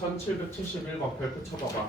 (1771번) 별표 쳐봐봐.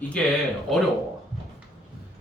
이게 어려워.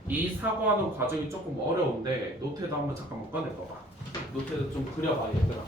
이 사고하는 과정이 조금 어려운데 노트에도 한번 잠깐만 꺼내봐봐. 노트에도 좀 그려봐 얘들아.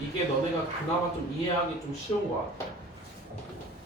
이게 너네가 그나마 좀 이해하기 좀 쉬운 것 같아.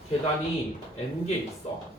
계단이 n개 있어.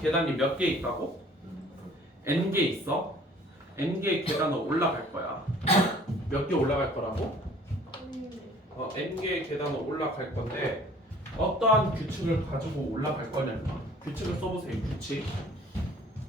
계단이 몇 개 있다고? n개 있어. n개의 계단은 올라갈 거야. 몇 개 올라갈 거라고? n개의 계단은 올라갈 건데 어떠한 규칙을 가지고 올라갈 거냐면 규칙을 써보세요.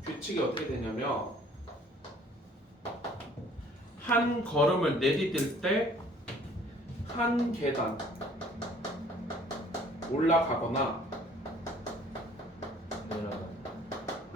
규칙이 어떻게 되냐면 한 걸음을 내디딜 때 한 계단 올라가거나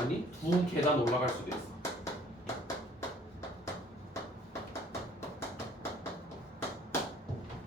아니 두 계단 올라갈 수도 있어.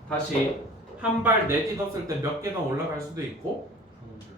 다시 한 발 내딛었을 때 몇 계단 올라갈 수도 있고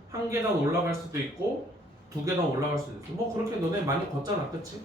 한 계단 올라갈 수도 있고 두 계단 올라갈 수도 있어. 뭐 그렇게 너네 많이 걷잖아, 그치?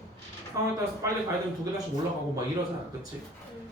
상황에 따라서 빨리 가야 되면 두 계단씩 올라가고 막 이러잖아, 그치?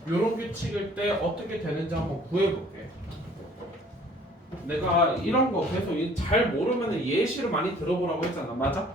요런 규칙일 때 어떻게 되는지 한번 구해볼게. 내가 이런 거 계속 잘 모르면 예시를 많이 들어보라고 했잖아, 맞아?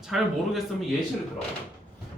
잘 모르겠으면 예시를 들어봐.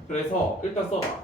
그래서 일단 써봐.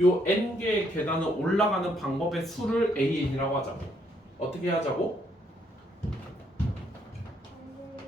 요 n개의 계단을 올라가는 방법의 수를 an이라고 하자고. 어떻게 하자고?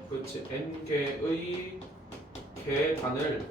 그렇지. n개의 계단을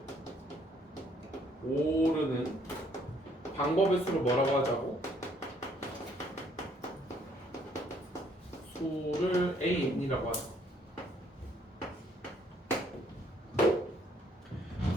오르는 방법의 수를 뭐라고 하자고? 수를 an이라고 하자.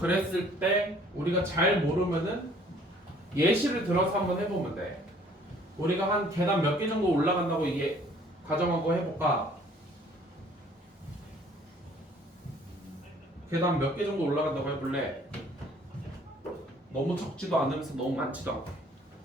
그랬을 때 우리가 잘 모르면은 예시를 들어서 한번 해보면 돼. 우리가 한 계단 몇 개 정도 올라간다고 이게 가정하고 해볼까? 계단 몇 개 정도 올라간다고 해볼래? 너무 적지도 않으면서 너무 많지도 않고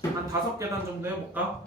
한 5계단 정도 해볼까?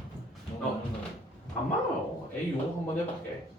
안 많아요. A5 한번 해볼게.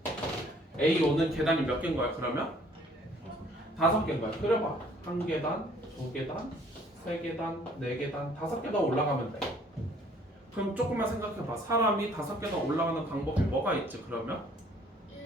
A5는 계단이 몇 개인 거야 그러면? 5개인 거야. 그려봐. 1계단, 2계단, 3계단, 4계단, 5계단 올라가면 돼. 그럼 조금만 생각해봐. 사람이 5계단 올라가는 방법이 뭐가 있지 그러면? 1,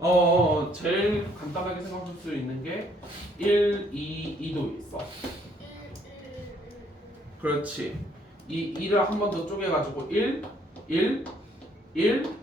2, 제일 간단하게 생각할 수 있는 게 1, 2, 2도 있어. 1. 그렇지. 이 2를 한 번 더 쪼개가지고 1, 1, 1,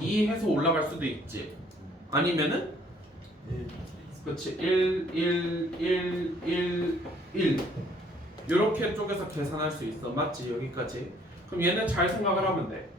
2 해서 올라갈 수도 있지. 아니면은 그렇지. 1, 1, 1, 1, 1 이렇게 쪼개서 계산할 수 있어. 맞지? 여기까지. 그럼 얘는 잘 생각을 하면 돼.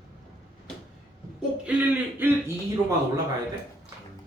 꼭 1, 2로만 올라가야 돼?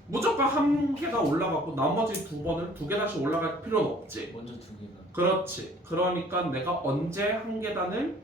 무조건 한 계단 올라가고 나머지 두 계단씩 올라갈 필요는 없지. 먼저 2계단. 그렇지. 그러니까 내가 언제 한 계단을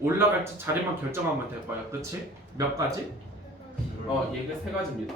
올라갈지 자리만 결정하면 될 거야. 그렇지? 몇 가지? 얘가 3가지입니다.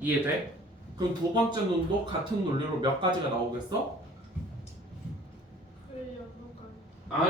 이해돼? 그럼 두 번째 놈도 같은 논리로 몇 가지가 나오겠어?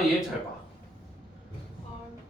얘 잘 봐.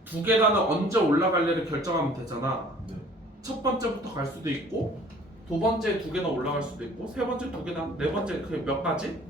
두 계단을 언제 올라갈래를 결정하면 되잖아. 네. 첫 번째부터 갈 수도 있고 두 번째 2계단 올라갈 수도 있고 세 번째 2계단, 네 번째 그게 몇 가지?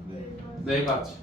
네. 4가지.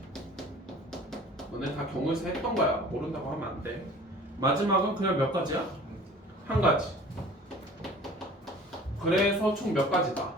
너네 다 경우에서 했던 거야. 모른다고 하면 안 돼. 마지막은 그냥 몇 가지야? 한 가지. 그래서 총 몇 가지다?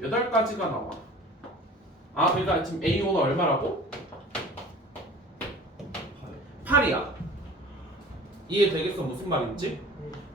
8가지가 나와. 그러니까 지금 A5는 얼마라고? 8이야. 이해되겠어? 무슨 말인지?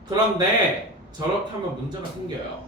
그런데 저렇게 하면 문제가 생겨요.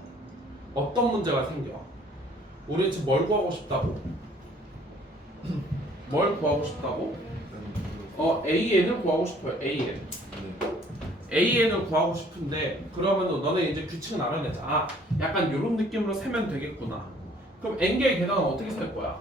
어떤 문제가 생겨? 우리 지금 뭘 구하고 싶다고? 뭘 구하고 싶다고? AN을 구하고 싶어요. AN. AN을 구하고 싶은데 그러면 너네 이제 규칙은 알아내자. 약간 이런 느낌으로 세면 되겠구나. 그럼 n개의 계단은 어떻게 셀 거야?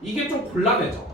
이게 좀 곤란해져.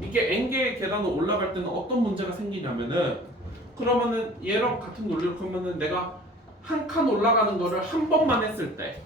이게 n개의 계단을 올라갈 때는 어떤 문제가 생기냐면은 그러면은 얘랑 같은 논리로 그러면은 내가 한 칸 올라가는 거를 한 번만 했을 때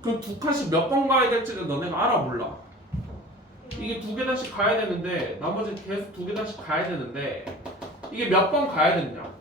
그럼 2칸씩 몇 번 가야 될지를 너네가 알아 몰라? 이게 2계단씩 가야 되는데 나머지는 계속 2계단씩 가야 되는데 이게 몇 번 가야 되느냐?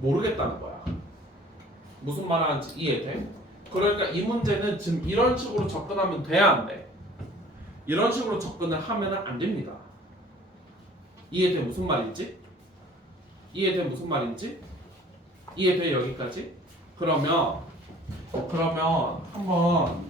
모르겠다는 거야. 무슨 말 하는지 이해돼? 그러니까 이 문제는 지금 이런 식으로 접근하면 돼야 안 돼? 이런 식으로 접근을 하면 안 됩니다. 이해돼? 무슨 말인지? 이해돼? 무슨 말인지? 이해돼? 여기까지? 그러면 한번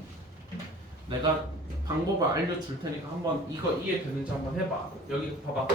내가 방법을 알려줄 테니까 한번 이거 이해되는지 한번 해봐. 여기 봐봐.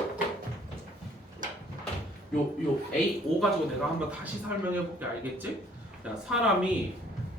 요 A5 가지고 내가 한번 다시 설명해볼게. 알겠지? 야, 사람이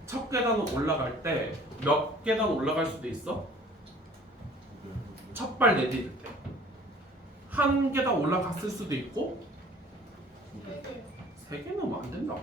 첫 계단을 올라갈 때 몇 계단 올라갈 수도 있어? 첫 발 내딛을 때. 한 계단 올라갔을 수도 있고 3개는 안 된다고.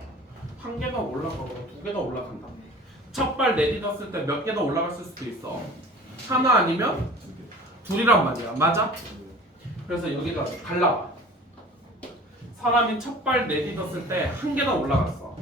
한 계단 올라가고 2계단 올라간다. 첫 발 내딛었을 때 몇 계단 올라갔을 수도 있어. 하나 아니면 둘이란 말이야. 맞아? 그래서 여기다 갈라봐. 사람이 첫발 내딛었을 때 한 계단 올라갔어.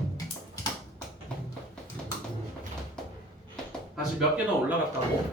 다시 몇 계단 올라갔다고?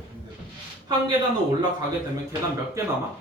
한 계단을 올라가게 되면 계단 몇 개 남아?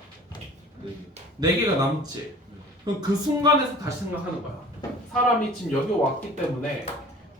네 개가 남지. 그럼 그 순간에서 다시 생각하는 거야. 사람이 지금 여기 왔기 때문에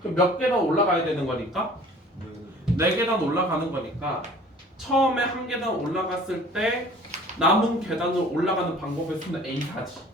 그럼 몇 계단 올라가야 되는 거니까? 네 계단 올라가는 거니까 처음에 한 계단 올라갔을 때 남은 계단을 올라가는 방법의 수는 A4지.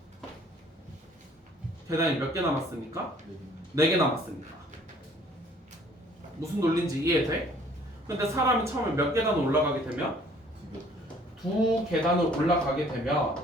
계단이 몇 개 남았으니까? 4개 남았으니까. 무슨 논리인지 이해돼? 근데 사람이 처음에 몇 계단을 올라가게 되면? 2계단을 올라가게 되면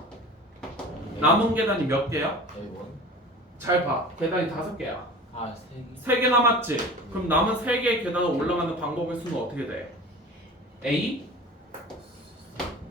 남은 계단이 몇 개야? A1 잘 봐. 계단이 5개야. 아 3개 3개 남았지? 그럼 남은 3개의 계단을 올라가는 방법의 수는 어떻게 돼? A?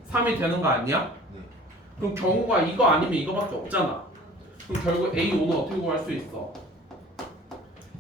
3이 되는 거 아니야? 그럼 경우가 이거 아니면 이거밖에 없잖아. 그럼 결국 A5는 어떻게 구할 수 있어?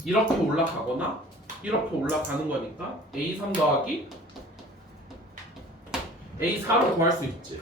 이렇게 올라가거나 이렇게 올라가는 거니까 A3 더하기 A4로 구할 수 있지.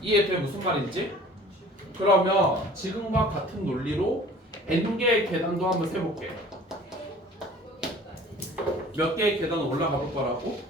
이해돼? 무슨 말인지? 그러면 지금과 같은 논리로 N개의 계단도 한번 세볼게. 몇 개의 계단을 올라가 볼 거라고?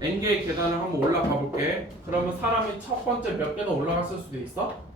N개의 계단을 한번 올라가 볼게. 그러면 사람이 첫 번째 몇 계단 올라갔을 수도 있어?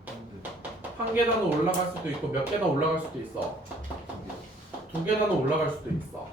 한 계단은 올라갈 수도 있고 몇 계단 올라갈 수도 있어? 2계단은 올라갈 수도 있어.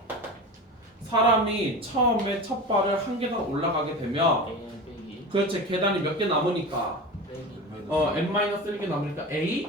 사람이 처음에 첫 발을 한 계단 올라가게 되면 A1 빼기 그렇지 계단이 몇 개 남으니까 빼기 n-1개 남으니까 A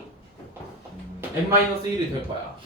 n-1이 될 거야.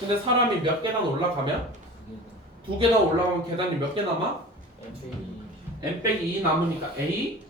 근데 사람이 몇 계단 올라가면 2계단 올라가면 계단이 몇 개 남아? A 빼기 n-2 남으니까 A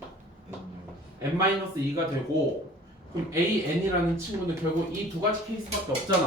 n-2가 되고 그럼 AN이라는 친구는 결국 이 두 가지 케이스밖에 없잖아.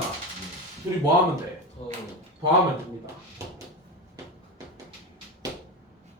둘이 뭐 하면 돼? 더 더하면 됩니다.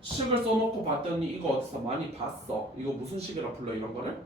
식을 써놓고 봤더니 이거 어디서 많이 봤어. 이거 무슨 식이라 불러 이런 거를?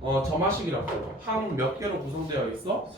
점화식이라 불러. 항 몇 개로 구성되어 있어?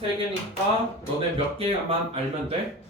3개니까 너네 몇 개만 알면 돼?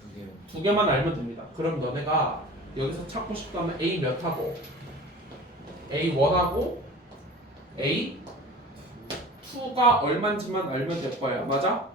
2개만 알면 됩니다. 그럼 너네가 여기서 찾고 싶다면 A 몇 하고 A1하고 A2가 얼마인지만 알면 될 거야. 맞아?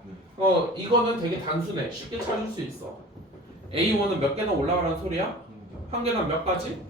이거는 되게 단순해. 쉽게 찾을 수 있어. A1은 몇 계단 올라가라는 소리야? 한 계단 몇 가지?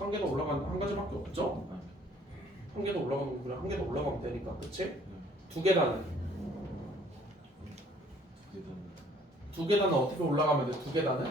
한 계단 올라가는 한 가지밖에 없죠? 한 계단 올라가는 거 그냥 한 계단 올라가면 되니까, 그치? 2계단은? 2계단은 어떻게 올라가면 돼? 2계단은?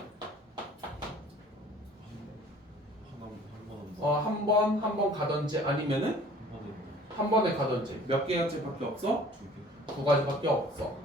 한 번 가든지 아니면은 한 번에 가든지 몇 개가지밖에 없어? 2가지밖에 없어.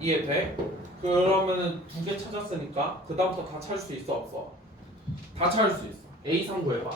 이해돼? 그러면은 2개 찾았으니까 그 다음부터 다 찾을 수 있어 없어? 다 찾을 수 있어. A3 구해봐.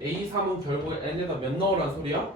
A3은 결국에 n에다 몇 넣으란 소리야?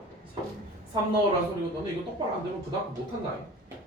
3 넣으란 소리고 너네 이거 똑바로 안 되면 그 다음 못한다.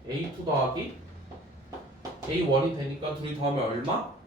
A2 더하기 A1이 되니까 둘이 더하면 얼마?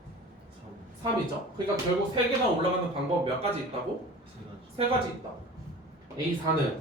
3이죠. 그러니까 결국 3계단 올라가는 방법 몇 가지 있다고? 3가지 있다. A4는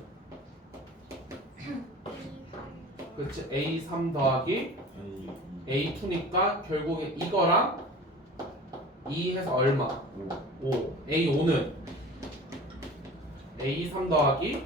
그렇지. A3 더하기 A2니까 결국에 이거랑 2 해서 얼마? 5. A5는 A3 더하기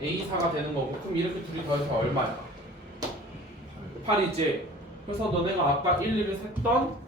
A4가 되는 거고 그럼 이렇게 둘이 더해서 얼마야? 8이지. 그래서 너네가 아까 1, 2를 셌던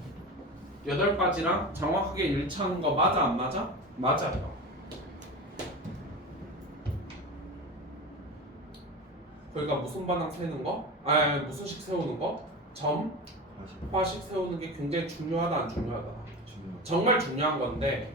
8가지랑 정확하게 일치하는 거 맞아 안 맞아? 맞아요. 그러니까 무슨 반항 세는 거? 무슨 식 세우는 거? 점, 화식 세우는 게 굉장히 중요하다 안 중요하다? 정말 중요한 건데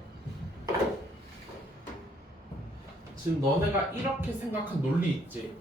지금 너네가 이렇게 생각한 논리 있지?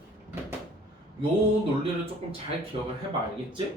요 논리를 조금 잘 기억을 해봐. 알겠지?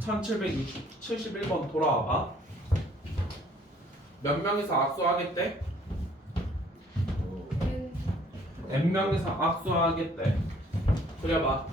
1771번 돌아와봐. 몇 명이서 악수하겠대? n명이서 악수하겠대. 그려봐.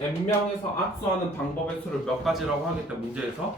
n명에서 악수하는 방법의 수를 몇 가지라고 하겠대 문제에서?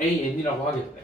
AN이라고 하겠대.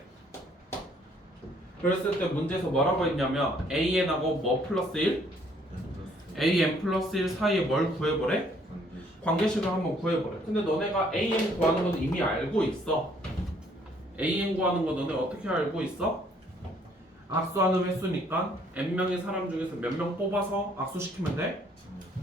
그랬을 때 문제에서 뭐라고 했냐면 AN하고 뭐 플러스 1? am 플러스 1 사이에 뭘 구해보래? 관계식. 관계식을 한번 구해보래. 근데 너네가 am 구하는 건 이미 알고 있어. am 구하는 거 너네 어떻게 알고 있어? 악수하는 횟수니까 n명의 사람 중에서 몇 명 뽑아서 악수시키면 돼?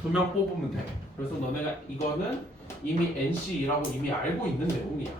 2명 뽑으면 돼. 그래서 너네가 이거는 이미 NC라고 이미 알고 있는 내용이야.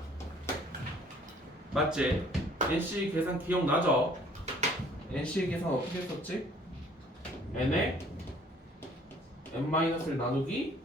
맞지? NC 계산 기억나죠? NC 계산 어떻게 했었지? n에 n-를 나누기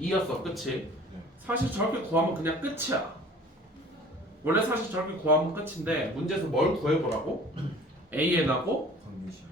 2였어. 그치? 사실 저렇게 구하면 그냥 끝이야. 원래 사실 저렇게 구하면 끝인데 문제에서 뭘 구해보라고? AN하고 관계식.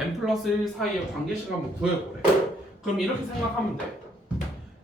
n 플러스 1 사이의 관계식 한번 구해보래. 그럼 이렇게 생각하면 돼.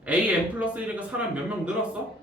n 플러스 1이가 사람 몇 명 늘었어?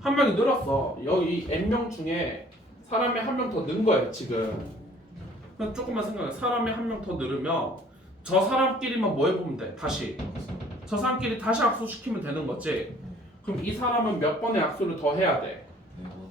한 명이 늘었어. 여기 n명 중에 사람이 한 명 더 는 거야 지금. 그냥 조금만 생각해. 사람이 한 명 더 늘으면 저 사람끼리만 뭐 해보면 돼? 다시 저 사람끼리 다시 악수시키면 되는 거지. 그럼 이 사람은 몇 번의 악수를 더 해야 돼? 네 번.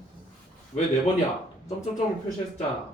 왜 4번이야? 점점점을 표시했잖아.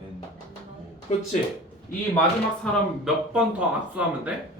네. N. 오. 그렇지. 이 마지막 사람 몇 번 더 악수하면 돼?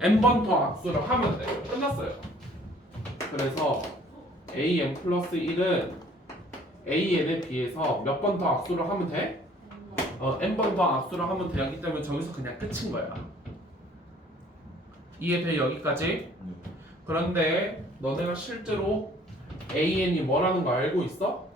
N 번. n번 더 악수를 하면 돼. 끝났어요. 그래서 an 플러스 1은 an에 비해서 몇 번 더 악수를 하면 돼? n번 더 악수를 하면 되기 때문에 저기서 그냥 끝인 거야. 이해돼 여기까지? 네. 그런데 너네가 실제로 an이 뭐라는 거 알고 있어?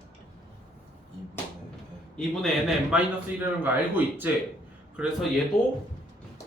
2분의 n에 n-1이라는 거 알고 있지? 그래서 얘도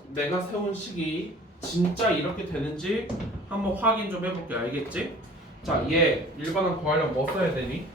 내가 세운 식이 진짜 이렇게 되는지 한번 확인 좀 해볼게. 알겠지? 자, 얘 일반항 구하려면 뭐 써야 되니?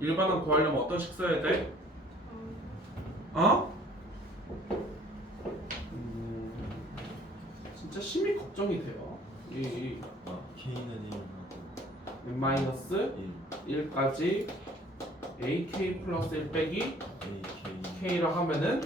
일반항 구하려면 어떤 식 써야 돼? 어? 진짜 심히 걱정이 돼요. 이 아, K는 1하고 n-1 1까지 ak 플러스 1 빼기 AK k를 하면은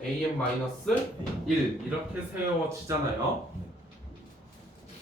N am-1 이렇게 세워지잖아요.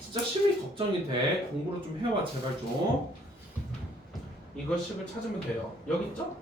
진짜 심히 걱정이 돼. 공부를 좀 해와 제발 좀. 이거 식을 찾으면 돼요. 여기 있죠?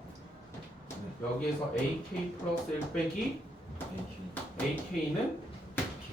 여기에서 ak 플러스 1 빼기 AK ak는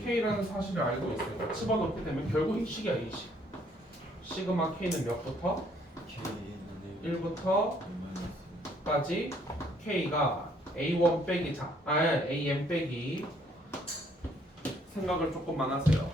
k라는 사실을 알고 있어요. 집어넣게 되면 결국 이 식이야. 이 식. 시그마 k는 몇부터? K는 1부터 1 까지 k가 a1 빼기 am 빼기 생각을 조금만 하세요.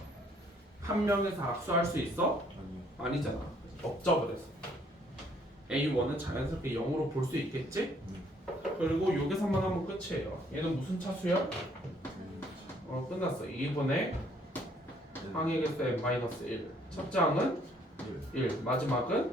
한 명에서 악수할 수 있어? 아니요. 아니잖아. 없죠. 그래서 a1은 자연스럽게 0으로 볼 수 있겠지? 그리고 요 계산만 하면 끝이에요. 얘는 무슨 차수야? 끝났어. 2분의 항의 개수 n-1 첫째 항은 1 마지막은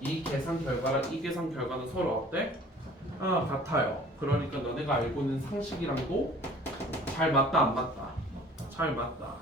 이 계산 결과랑 이 계산 결과는 서로 어때? 같아요. 그러니까 너네가 알고 있는 상식이랑도 잘 맞다 안 맞다? 잘 맞다.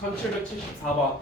(1774번)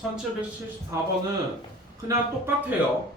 (1774번은) 그냥 똑같아요.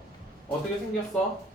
어떻게 생겼어?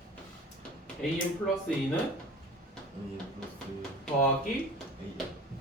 am 플러스 2는 A 플러스 더하기 A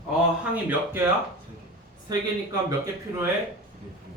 항이 몇 개야? 3개 3개니까 몇 개 필요해?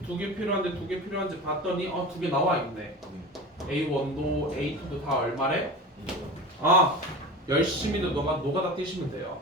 2개 2개 필요한데 2개 필요한지 봤더니 2개 나와 있네. A1도 A2도 다 얼마래? 열심히도 노가다 뛰시면 돼요.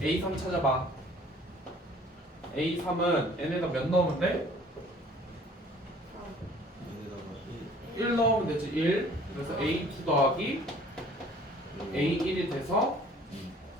A3 찾아봐. A3은 n에다 몇 넣으면 돼? 1 넣으면 되지. 1. 그래서 A2 더하기 A1이 돼서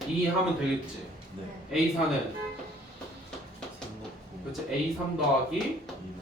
2 하면 되겠지. 네. A4는 3 넣고 그렇지. A3 더하기 2는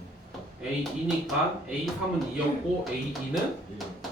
A2니까 A3은 2였고 A2는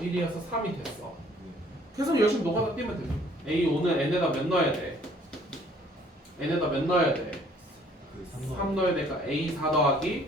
1 1이어서 3이 됐어. 계속 열심히 노가다 뛰면 돼. A5는 n에다 몇 넣어야 돼? n에다 몇 넣어야 돼? 3 넣어야 되니까 A4 더하기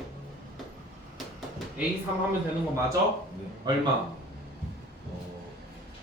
A3 하면 되는 거 맞아? 네. 얼마?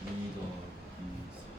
2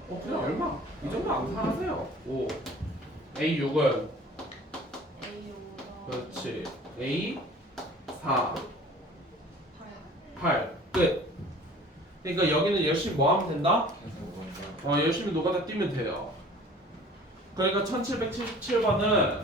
더하기 그냥 얼마? 이 정도 암산하세요. 5 A6은 그렇지. A4 8 끝. 그러니까 여기는 열심히 뭐 하면 된다? 계속 뭔가 열심히 노가다 뛰면 돼요. 그러니까 1777번은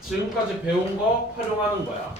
지금까지 배운 거 활용하는 거야.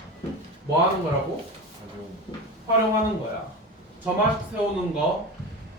뭐 하는 거라고? 활용하는 거야. 점화 세우는 거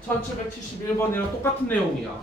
1771번이랑 똑같은 내용이야.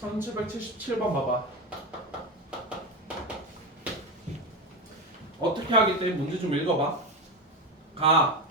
1777번 봐봐. 어떻게 하기 때문에 문제 좀 읽어봐. 가.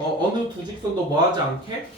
어느 두 직선도 뭐 하지 않게?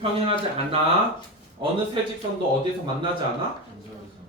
평행하지 않아. 어느 세 직선도 어디서 만나지 않아?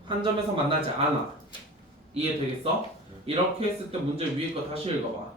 한 점에서 만나지 않아. 이해되겠어? 이렇게 했을 때 문제 위에 거 다시 읽어봐.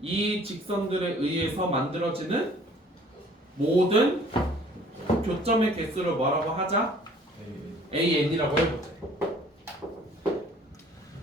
이 직선들에 의해서 만들어지는 모든 교점의 개수를 뭐라고 하자? AN이라고 해보자.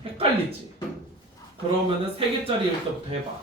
헷갈리지? 그러면은 3개짜리 때부터 해봐.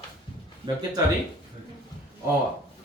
몇 개짜리?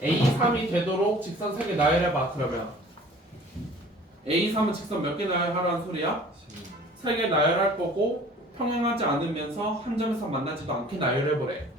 A3이 되도록 직선 3개 나열해봐. 그러면 A3은 직선 몇 개 나열하라는 소리야? 3개 나열할 거고 평행하지 않으면서 한 점에서 만나지도 않게 나열해보래.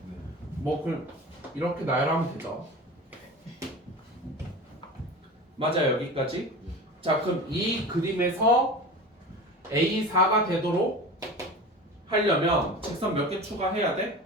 뭐 그럼 이렇게 나열하면 되죠. 맞아요, 여기까지. 자, 그럼 이 그림에서 A4가 되도록 하려면 직선 몇 개 추가해야 돼?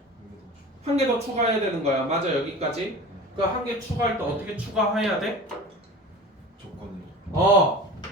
한 개 더 추가해야 되는 거야. 맞아, 여기까지. 그 한 개 추가할 때 어떻게 추가해야 돼? 조건을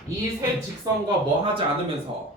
이 세 직선과 뭐 하지 않으면서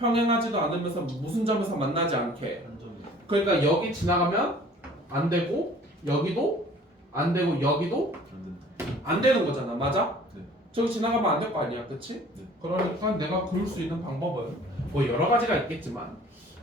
평행하지도 않으면서 무슨 점에서 만나지 않게. 한 점이 그러니까 여기 지나가면 안 되고 여기도 안 되고 여기도 안 된다. 안 되는 거잖아. 맞아? 네. 저기 지나가면 안 될 거 아니야. 그치? 네. 그러니까 내가 그릴 수 있는 방법은 뭐 여러 가지가 있겠지만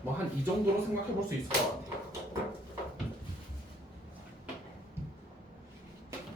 뭐 한 이 정도로 생각해 볼 수 있을 것 같아.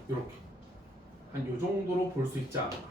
이렇게 한 요 정도로 볼 수 있지 않을까.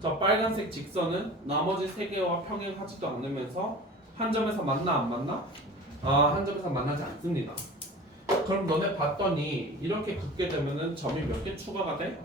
저 빨간색 직선은 나머지 세 개와 평행하지도 않으면서 한 점에서 만나 안 만나? 한 점에서 만나지 않습니다. 그럼 너네 봤더니 이렇게 긋게 되면은 점이 몇 개 추가가 돼?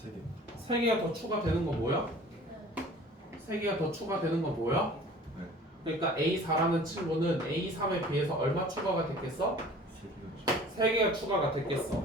3개. 세 개가 더 추가되는 거 뭐야? 세 개가 더 추가되는 거 뭐야? 네. 그러니까 A4라는 친구는 A3에 비해서 얼마 추가가 됐겠어? 3개가 세 개가 추가가 됐겠어.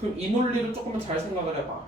그럼 이 논리를 조금만 잘 생각을 해봐.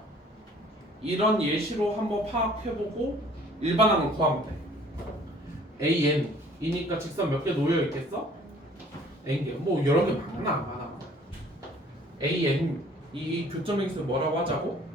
이런 예시로 한번 파악해보고 일반항을 구하면 돼. AN이니까 직선 몇 개 놓여 있겠어? N개. 뭐 여러 개 많아 안 많아. AN 이 교점의 개수 뭐라고 하자고?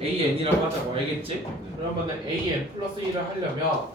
AN이라고 하자고. 알겠지? 그러면은 AN 플러스 1을 하려면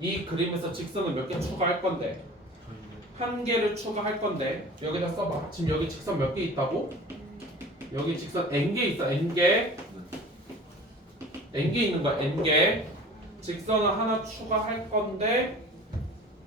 이 그림에서 직선을 몇 개 추가할 건데 한 개를 추가할 건데 여기다 써봐. 지금 여기 직선 몇 개 있다고? 여기 직선 n개 있어. n개 있는 거야. n개 직선을 하나 추가할 건데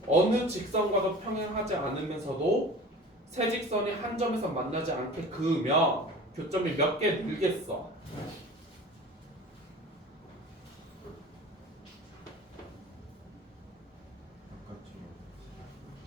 어느 직선과도 평행하지 않으면서도 세 직선이 한 점에서 만나지 않게 그으면 교점이 몇 개 늘겠어?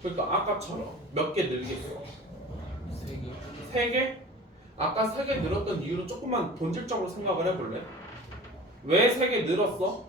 그러니까 아까처럼 몇 개 늘겠어? 3개. 세 개? 아까 세 개 늘었던 이유를 조금만 본질적으로 생각을 해볼래? 왜 세 개 늘었어?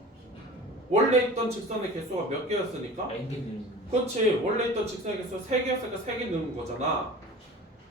원래 있던 직선의 개수가 몇 개였으니까? N개는 그렇지. 원래 있던 직선의 개수가 3개였으니까 3개 늘는 거잖아.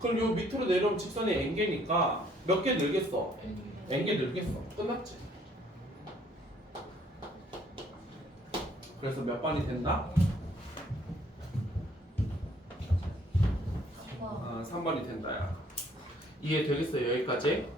그럼 요 밑으로 내려오면 직선이 n개니까 몇 개 늘겠어? N개. n개 늘겠어. 끝났지. 그래서 몇 번이 된다? 3번이 된다. 야. 이해되겠어? 여기까지?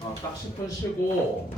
딱 10분 쉬고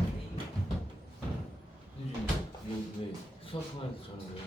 선생님 왜 수학 시간에서 저는 왜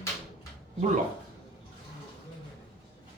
몰라.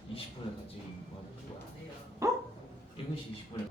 20분에 같이 어? 이것이 20분에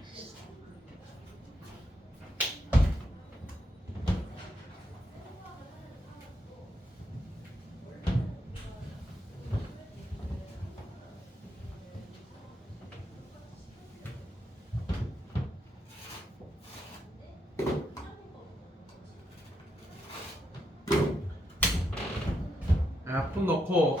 폰 넣고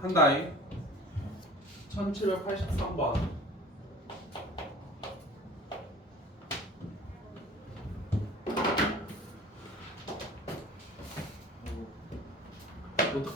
한다이 1783번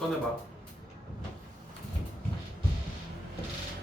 꺼내봐.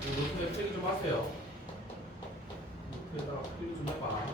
노트에 필기 좀 하세요. 노트에다가 필기 좀 해봐.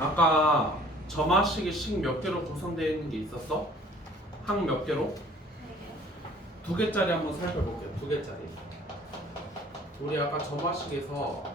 아까 점화식이 식 몇 개로 구성되어 있는 게 있었어? 항 몇 개로? 2개짜리 한번 살펴볼게요. 2개짜리. 우리 아까 점화식에서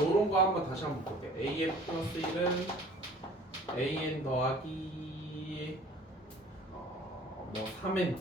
요런 거 한번 다시 한번 볼게요. AN 플러스 1은 AN 더하기 뭐 3N.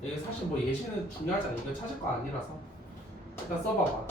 이게 사실 뭐 예시는 중요하지 않아. 이거 찾을 거 아니라서 일단 써봐봐.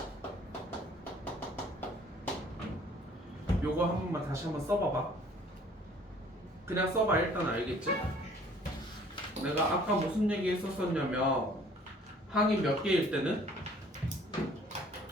요거 한 번만 다시 한번 써봐봐. 그냥 써봐. 일단 알겠지? 내가 아까 무슨 얘기 했었었냐면 항이 몇 개일 때는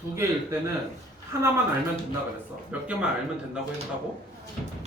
2개일 때는 하나만 알면 된다 그랬어. 몇 개만 알면 된다고 했다고?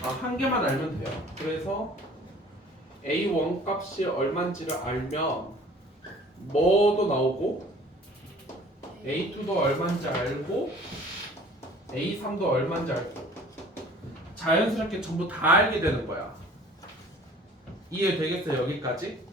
한 개만 알면 돼요. 그래서 A1 값이 얼마인지를 알면 뭐도 나오고 A2도 얼마인지 알고 A3도 얼마인지 알고 자연스럽게 전부 다 알게 되는 거야. 이해되겠어요? 여기까지?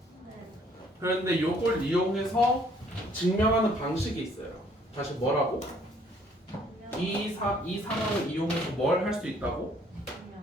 그런데 요걸 이용해서 증명하는 방식이 있어요. 다시 뭐라고? 이 상황을 이용해서 뭘 할 수 있다고?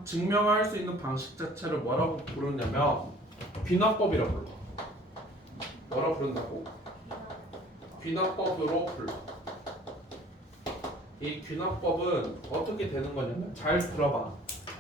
증명할 수 있는 방식 자체를 뭐라고 부르냐면 귀납법이라고 불러. 뭐라 부른다고? 귀납법으로 불러. 이 귀납법은 어떻게 되는 거냐면 잘 들어봐.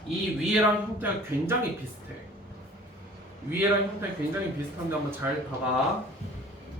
이 위에랑 형태가 굉장히 비슷해. 위에랑 형태가 굉장히 비슷한데 한번 잘 봐봐.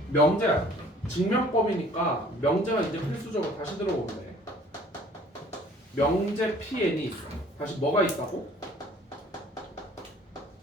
명제 증명법이니까 명제가 이제 필수적으로 다시 들어오면 돼. 명제 PN이 있어. 다시 뭐가 있다고?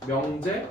명제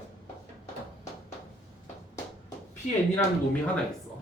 PN이라는 놈이 하나 있어.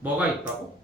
뭐가 있다고?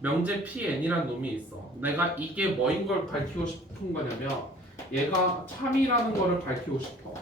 명제 PN이라는 놈이 있어. 내가 이게 뭐인 걸 밝히고 싶은 거냐면 얘가 참이라는 거를 밝히고 싶어.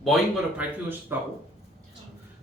뭐인 거를 밝히고 싶다고?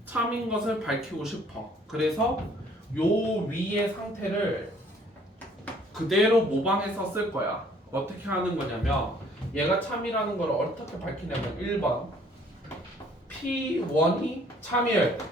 참인 것을 밝히고 싶어. 그래서 요 위의 상태를 그대로 모방해서 쓸 거야. 어떻게 하는 거냐면 얘가 참이라는 걸 어떻게 밝히냐면 1번 P1이 참이어야 돼.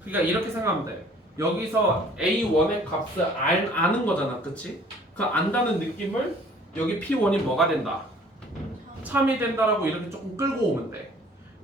그러니까 이렇게 생각하면 돼. 여기서 A1의 값을 아는 거잖아. 그치? 그 안다는 느낌을 여기 P1이 뭐가 된다? 참이 된다라고 이렇게 조금 끌고 오면 돼.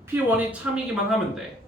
P1이 참이기만 하면 돼.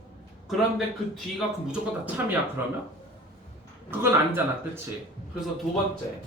그런데 그 뒤가 무조건 다 참이야 그러면? 그건 아니잖아. 그치? 그래서 두 번째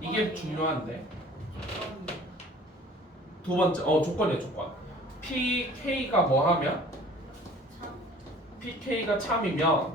이게 중요한데 두 번째 조건이야 조건. PK가 뭐 하면? PK가 참이면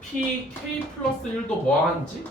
PK 플러스 1도 뭐 하는지?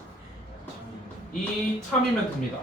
이 참이면 됩니다.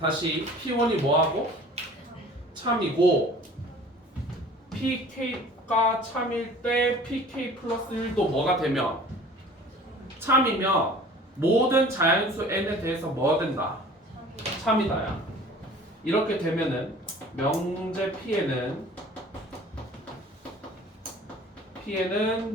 다시 P1이 뭐하고? 참이고 PK가 참일 때 PK 플러스 1도 뭐가 되면? 참이면 모든 자연수 n에 대해서 뭐가 된다? 참이다야. 이렇게 되면은 명제 Pn은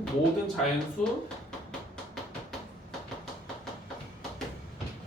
모든 자연수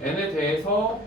n에 대해서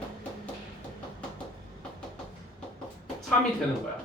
참이 되는 거야.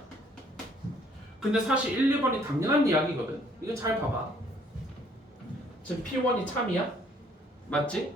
근데 사실 1, 2번이 당연한 이야기거든. 이거 잘 봐봐. 지금 P1이 참이야? 맞지?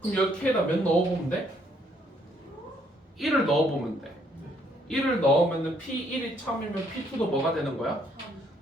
그럼 여기 K에다 몇 넣어보면 돼? 1을 넣어보면 돼. 1을 넣으면 P1이 참이면 P2도 뭐가 되는 거야?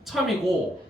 참이고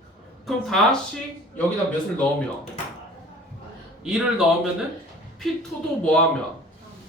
그럼 다시 여기다 몇을 넣으면 2를 넣으면은 P2도 뭐하면?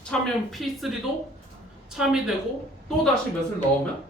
참이면 P3도 참이 되고 또 다시 몇을 넣으면?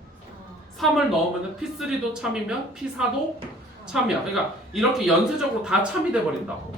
3을 넣으면 P3도 참이면 P4도 참이야. 그러니까 이렇게 연쇄적으로 다 참이 돼버린다고.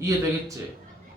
이해되겠지?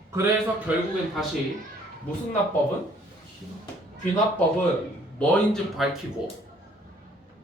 그래서 결국엔 다시 무슨 납법은? 귀납법은 뭐인지 밝히고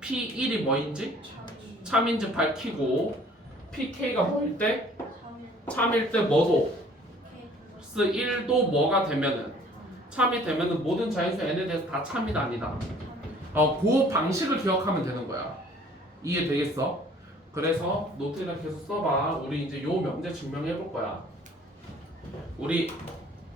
P1이 뭐인지? 참인지 밝히고 PK가 뭐일 때? 참일 때 뭐도? 1도 뭐가 되면은 참이 되면은 모든 자연수 n에 대해서 다 참이다 아니다. 그 방식을 기억하면 되는 거야. 이해되겠어? 그래서 노트에다 계속 써봐. 우리 이제 요 명제 증명해 볼 거야. 우리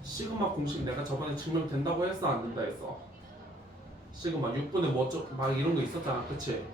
시그마 공식 내가 저번에 증명된다고 했어 안 된다 했어? 시그마 6분의 뭐막 이런 거 있었잖아, 그치?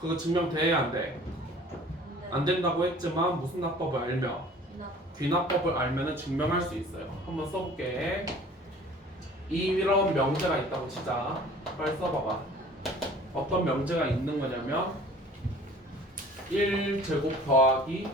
그거 증명돼야 안 돼? 안 된다고 했지만 무슨 납법을 알면? 귀납법을 알면은 증명할 수 있어요. 한번 써볼게. 이런 명제가 있다고 치자. 빨리 써봐봐. 어떤 명제가 있는 거냐면 1제곱 더하기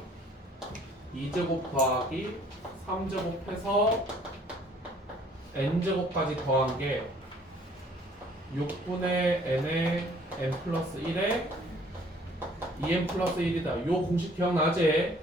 2제곱 더하기 3제곱 해서 n제곱까지 더한 게 6분의 n의 n 플러스 1에 2n 플러스 1이다. 요 공식 기억나지?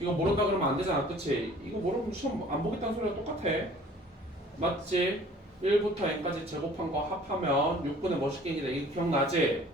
이거 모른다 그러면 안 되잖아, 그치? 이거 모르면 시험 안 보겠다는 소리가 똑같아. 맞지? 1부터 n까지 제곱한 거 합하면 6분의 뭐시기이다. 이거 기억나지?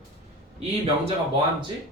이 명제가 뭐한지?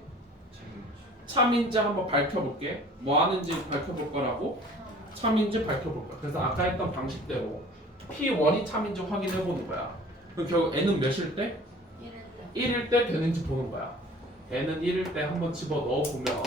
참인지 한번 밝혀볼게. 뭐하는지 밝혀볼 거라고? 참인지 밝혀볼 거야. 그래서 아까 했던 방식대로 P1이 참인지 확인해보는 거야. 그럼 결국 n은 몇일 때? 1일 때 되는지 보는 거야. n은 1일 때 한번 집어 넣어보면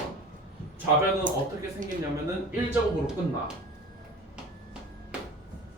좌변은 어떻게 생겼냐면은 1제곱으로 끝나.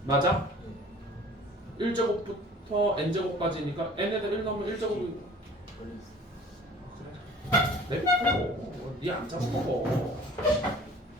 맞아? 1제곱부터 n제곱까지니까 n에다 1 넣으면 1제곱이 내비고 니안 잡고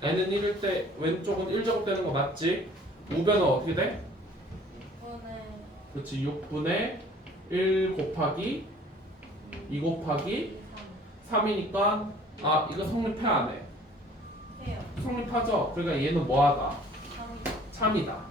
n은 1일 때 왼쪽은 1제곱 되는 거 맞지? 우변은 어떻게 돼? 그렇지 6분의 1 곱하기 2 곱하기 3이니까 아 이거 성립해 안 해? 성립하죠? 그러니까 얘는 뭐하다? 참이다.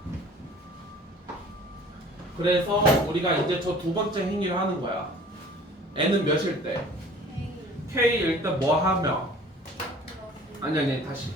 그래서 우리가 이제 저 두 번째 행위를 하는 거야. n은 몇일 때? k일 때 뭐 하면? 아니 다시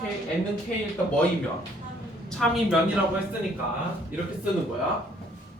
n은 k일 때 뭐이면? 참이면이라고 했으니까 이렇게 쓰는 거야.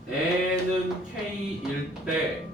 n은 k일 때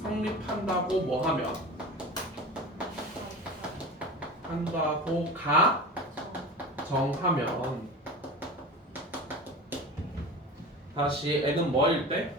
성립한다고 뭐 하면? 한다고 가정하면 다시 n은 뭐일 때?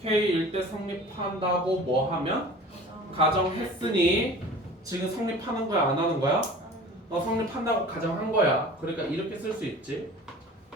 k일 때 성립한다고 뭐 하면? 가정했으니 지금 성립하는 거야 안 하는 거야? 성립한다고 가정한 거야. 그러니까 이렇게 쓸 수 있지.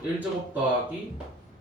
1제곱 더하기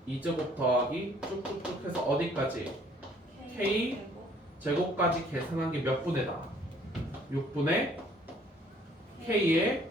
2제곱 더하기 쭉쭉쭉 해서 어디까지? k 제곱까지 계산한 게 몇 분의다? 6분의 k에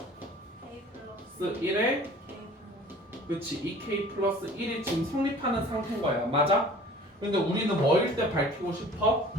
플러스 1에 그치 2k 플러스 1이 지금 성립하는 상태인 거야. 맞아? 근데 우리는 뭐일 때 밝히고 싶어?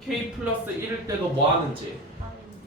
k 플러스 1일 때도 뭐 하는지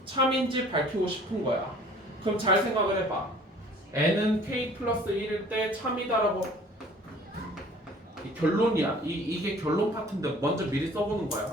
참인지 밝히고 싶은 거야. 그럼 잘 생각을 해봐. n은 k 플러스 1일 때 참이다라고 이 결론이야. 이게 결론 파트인데 먼저 미리 써보는 거야.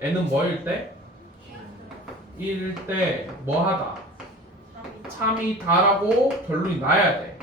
n은 뭐일 때? 1일 때 뭐하다? 참이다라고 결론이 나야 돼.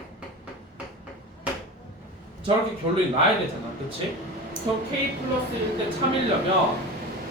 저렇게 결론이 나야 되잖아, 그렇지? 그럼 k 플러스 1일 때 참이려면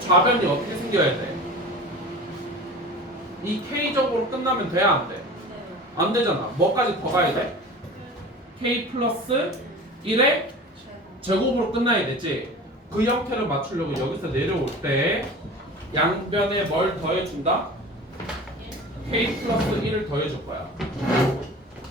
좌변이 어떻게 생겨야 돼? 이 k적으로 끝나면 돼야 안 돼? 안 되잖아. 뭐까지 더 가야 돼? k 플러스 1의 제곱으로 끝나야 되지. 그 형태를 맞추려고 여기서 내려올 때 양변에 뭘 더해준다? k 플러스 1을 더해줄 거야.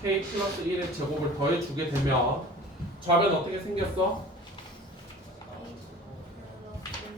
k 플러스 1의 제곱을 더해주게 되면 좌변 어떻게 생겼어?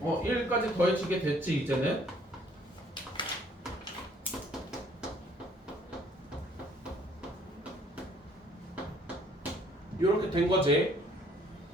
1까지 더해지게 됐지 이제는. 이렇게 된 거지.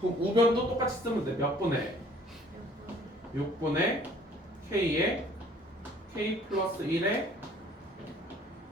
그럼 우변도 똑같이 쓰면 돼. 몇 분의? 6분의 k에 k 플러스 1에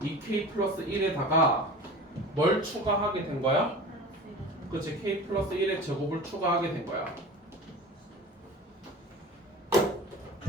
2k 플러스 1에다가 뭘 추가하게 된 거야? 그렇지. k 플러스 1의 제곱을 추가하게 된 거야.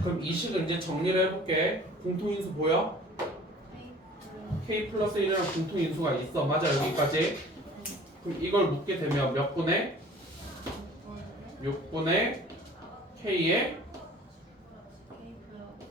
그럼 이 식을 이제 정리를 해볼게. 공통인수 보여? k 플러스 1이랑 공통인수가 있어. 맞아 여기까지. 그럼 이걸 묻게 되면 몇 분의? 6분의 k에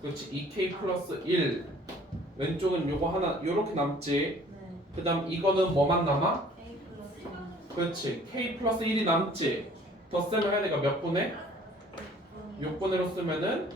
그렇지 2k 플러스 1 왼쪽은 요거 하나 요렇게 남지. 그 다음 이거는 뭐만 남아? 그렇지 k 플러스 1이 남지. 덧셈을 해야 되니까 몇 분의? 6분의로 쓰면은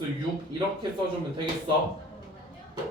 6 이렇게 써주면 되겠어.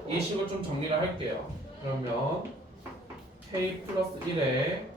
이 식을 좀 정리를 할게요. 그러면 k 플러스 1에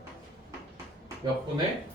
몇 분의?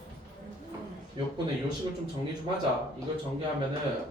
6분의 요 식을 좀 정리 좀 하자. 이걸 정리하면은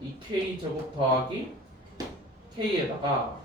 이 k 제곱 더하기 k에다가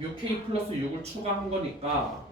6k 플러스 6을 추가한 거니까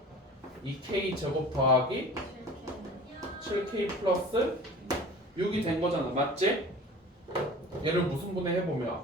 2k 제곱 더하기 7k 플러스 6이 된 거잖아. 맞지? 얘를 무슨 분해 해보면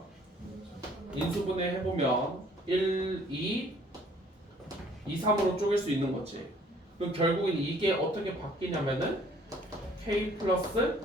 인수분해 해보면 1, 2, 2, 3으로 쪼갤 수 있는 거지. 그럼 결국엔 이게 어떻게 바뀌냐면은 k 플러스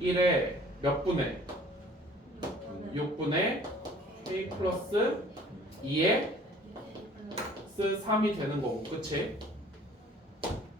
1에 몇 분의? 6분의 k 플러스 2에 3이 되는 거고, 그치?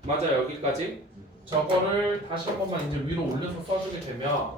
맞아, 여기까지. 저거를 다시 한 번만 이제 위로 올려서 써주게 되면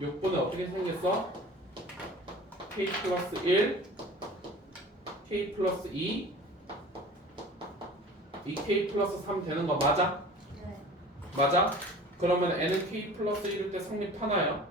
6분의 어떻게 생겼어? k 플러스 1, k 플러스 2, 2k 플러스 3 되는 거 맞아? 네. 맞아? 그러면 n은 k 플러스 1일 때 성립하나요?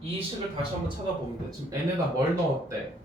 이 식을 다시 한번 찾아보면 돼. 지금 n에다 뭘 넣었대?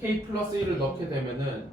k 플러스 1을 넣게 되면은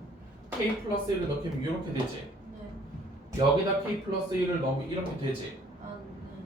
k 플러스 1을 넣게 되면 이렇게 되지. 네. 여기다 k 플러스 1을 넣으면 이렇게 되지. 아,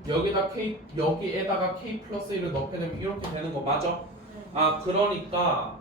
네. 여기에다가 k 플러스 1을 넣게 되면 이렇게 되는 거 맞아? 네. 아, 그러니까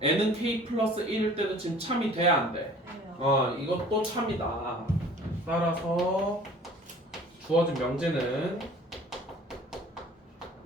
n은 k 플러스 1일 때도 지금 참이 돼야 안 돼? 돼요. 이것도 참이다. 따라서 주어진 명제는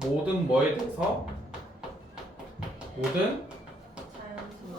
모든 뭐에 대해서 모든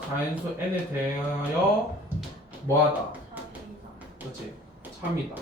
자연수. 자연수 n에 대하여 뭐하다? 참이다. 그렇지? 참이다.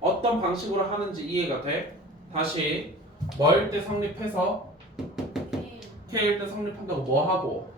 어떤 방식으로 하는지 이해가 돼? 다시 뭐일 때 성립해서 K. k일 때 성립한다고 뭐 하고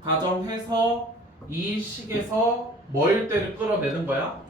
가정. 가정해서 이 식에서 뭐일 때를 끌어내는 거야?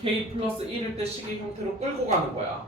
K k 플러스. 플러스 1일 때 식의 형태로 끌고 가는 거야.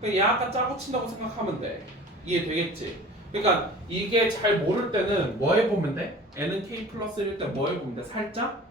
그냥 약간 짜고 친다고 생각하면 돼. 이해되겠지? 그러니까 이게 잘 모를 때는 뭐 해보면 돼? n은 k 플러스 1일 때 뭐 해보면 돼? 살짝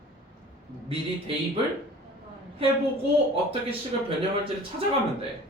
미리 대입을 해보고 어떻게 식을 변형할지를 찾아가면 돼.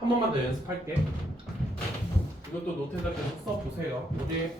한 번만 더 연습할게. 이것도 노트에다 계속 써보세요. 우리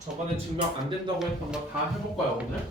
저번에 증명 안 된다고 했던 거 다 해볼 거야 오늘.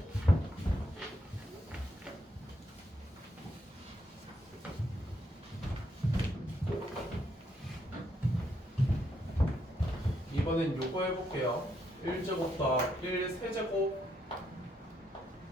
이번엔 요거 해볼게요. 1제곱 더 1 세제곱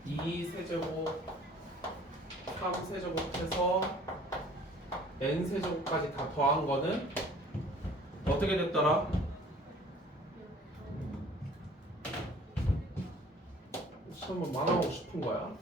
2 세제곱 3 세제곱 해서 n 세제곱까지 다 더한 거는 어떻게 됐더라? 시험 망하고 싶은 거야?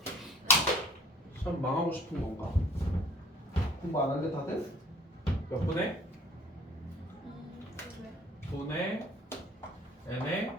시험 망하고 싶은 건가? 공부 안 할래 다들? 몇 분에? 분의 n의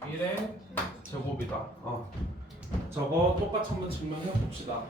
1의 제곱이다. 저거 똑같이 한번 증명해 봅시다.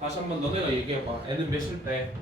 다시 한번 너네가 얘기해봐. n은 몇일 때?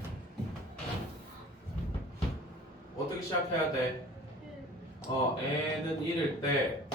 어떻게 시작해야 돼? n은 1일 때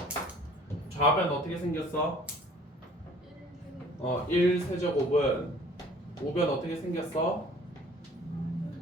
좌변 어떻게 생겼어? 1 세제곱은 우변 어떻게 생겼어?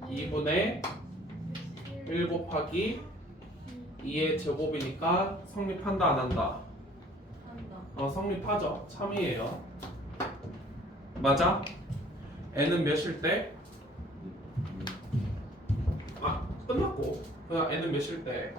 2분의 1 곱하기 2의 제곱이니까 성립한다 안 한다? 한다. 성립하죠. 참이에요. 맞아? n은 몇일 때? 끝났고 그냥 n은 몇일 때?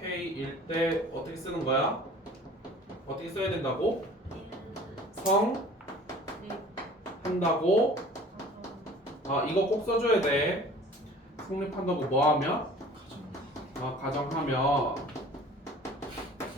K. k일 때 어떻게 쓰는 거야? 어떻게 써야 된다고? 1. 성한다고? 가정. 이거 꼭 써줘야 돼. 성립한다고 뭐 하면? 가정. 가정하면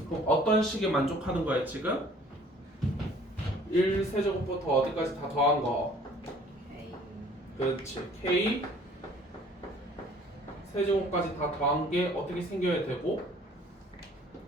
그럼 어떤 식에 만족하는 거야 지금? 1 세제곱부터 어디까지 다 더한 거? K. 그렇지. k 세제곱까지 다 더한 게 어떻게 생겨야 되고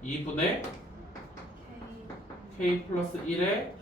2분의 K. k 플러스 1의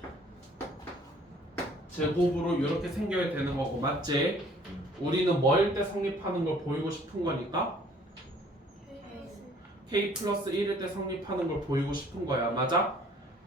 제곱으로 이렇게 생겨야 되는 거고 맞지? 우리는 뭐일 때 성립하는 걸 보이고 싶은 거니까 k 플러스 1일 때 성립하는 걸 보이고 싶은 거야 맞아?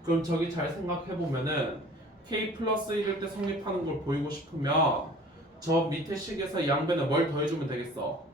그럼 저기 잘 생각해 보면은 k 플러스 1일 때 성립하는 걸 보이고 싶으면 저 밑에 식에서 양변에 뭘 더해주면 되겠어?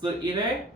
K 1의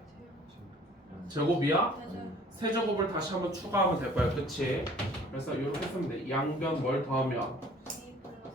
제곱이야? 플러스 세제곱을 다시 한번 추가하면 될 거야, 그치? 그래서 이렇게 쓰면 돼. 양변 뭘 더하면? K 플러스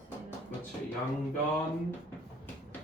1 그렇지. 양변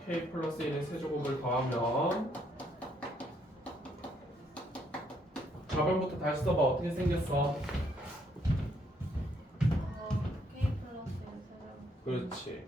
k 플러스 1의 세제곱을 더하면 좌변부터 다시 써봐. 어떻게 생겼어? K 플러스 1 세제곱 그렇지.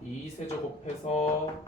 2 세제곱해서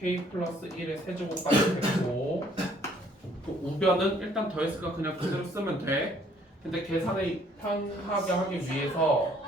k 플러스 1의 세제곱까지 됐고 그 우변은 일단 더했으니까 그냥 그대로 쓰면 돼. 근데 계산을 편하게 하기 위해서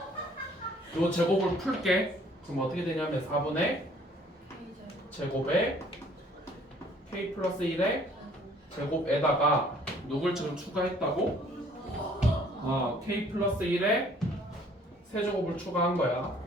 요 제곱을 풀게. 그럼 어떻게 되냐면 4분의 K 제곱 제곱에 k 플러스 1의 제곱에다가 누굴 지금 추가했다고? k 플러스 1의 세제곱을 추가한 거야.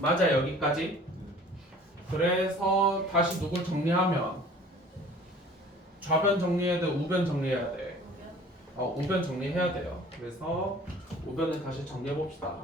맞아, 여기까지. 그래서 다시 누굴 정리하면 좌변 정리해야 돼, 우변 정리해야 돼. 우변 정리해야 돼요. 그래서 우변을 다시 정리해 봅시다.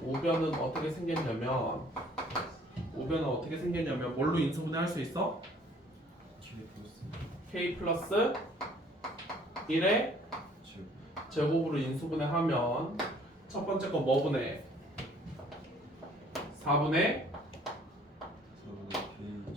우변은 어떻게 생겼냐면 뭘로 인수분해 할 수 있어? k 플러스 1의 제곱으로 인수분해하면 첫 번째 거 뭐 분해? 4분의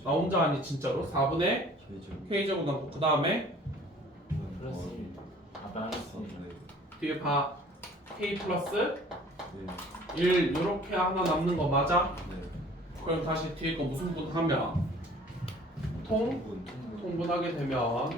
나 혼자 아니 진짜로 4분의 k제곱 남고 그 다음에 플러스 1. 아빠 알았어. 뒤에 봐 k 플러스 1 이렇게 하나 남는 거 맞아? 그럼 다시 뒤에 거 무슨 분하면 통분하게 되면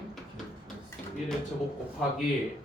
1의 제곱 곱하기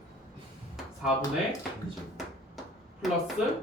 4분의 플러스 K 플러스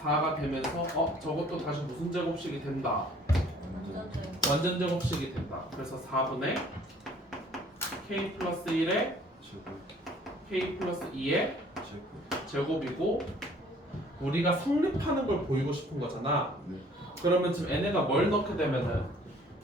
4가 되면서 저것도 다시 무슨 제곱식이 된다? 완전 제곱 완전 제곱식이 된다. 그래서 4분의 k 플러스 1의 k 플러스 2의 제곱이고 우리가 성립하는 걸 보이고 싶은 거잖아. 그러면 지금 얘네가 뭘 넣게 되면은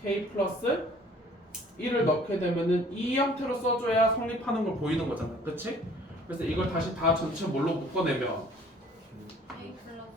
k 플러스 1을 넣게 되면은 이 형태로 써줘야 성립하는 걸 보이는 거잖아. 그치? 그래서 이걸 다시 다 전체 뭘로 묶어내면 K 플러스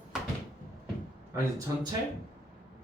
아니 전체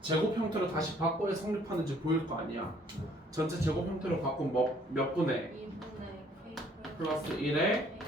제곱 형태로 다시 바꿔야 성립하는지 보일 거 아니야. 전체 제곱 형태로 바꾸면 몇 분의 2분의 K 플러스 1에 K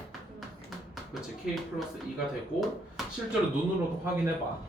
플러스 그렇지 k 플러스 2가 되고 실제로 눈으로도 확인해봐.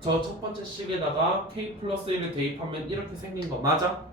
저 첫 번째 식에다가 k 플러스 1을 대입하면 이렇게 생긴 거 맞아?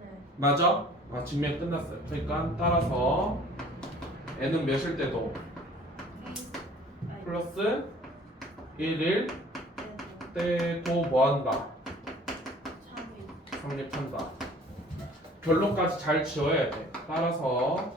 네 맞아? 증명 끝났어요. 그러니까 따라서 n은 몇일 때도 K 플러스 1일 네 때도 뭐한다? 참이 성립한다. 결론까지 잘 지어야 돼. 따라서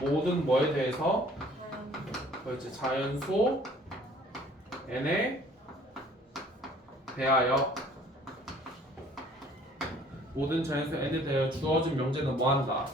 모든 뭐에 대해서 그렇지 자연수 n에 대하여 모든 자연수 n에 대하여 주어진 명제는 뭐한다?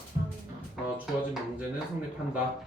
주어진 명제는 성립한다.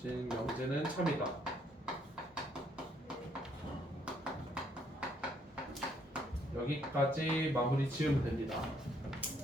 주어진 명제는 참이다. 여기까지 마무리 지으면 됩니다.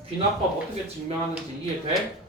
귀납법 어떻게 증명하는지 이해돼?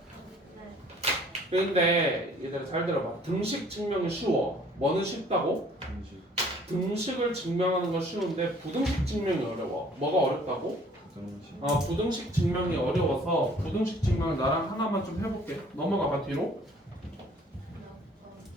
네 근데 얘들아 잘 들어봐. 등식 증명은 쉬워. 뭐는 쉽다고? 등식을 증명하는 건 쉬운데 부등식 증명이 어려워. 뭐가 어렵다고? 부등식 증명이 어려워서 부등식 증명을 나랑 하나만 좀 해볼게. 넘어가봐 뒤로.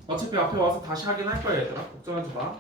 어차피 앞에 와서 다시 하긴 할 거야 얘들아. 걱정하지 마.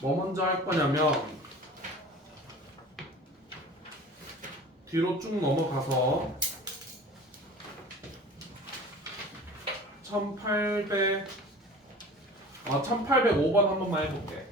뭐 먼저 할 거냐면 뒤로 쭉 넘어가서 1805번 한 번만 해볼게.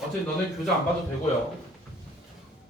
어차피 너네 교재 안 봐도 되고요.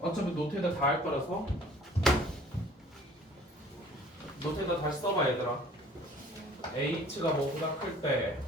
어차피 노트에다 다 할 거라서 노트에다 다시 써봐 얘들아. h가 뭐보다 클 때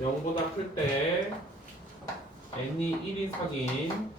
0보다 클 때 n이 1 이상인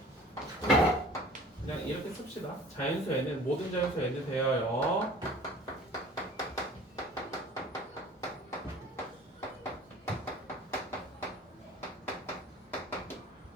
그냥 이렇게 씁시다. 자연수 n은 모든 자연수 n에 대하여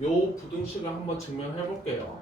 요 부등식을 한번 증명해 볼게요.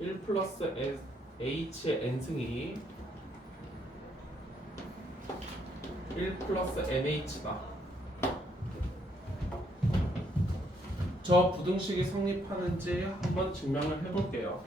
1 플러스 h의 n승이 1 플러스 nh다. 저 부등식이 성립하는지 한번 증명을 해볼게요.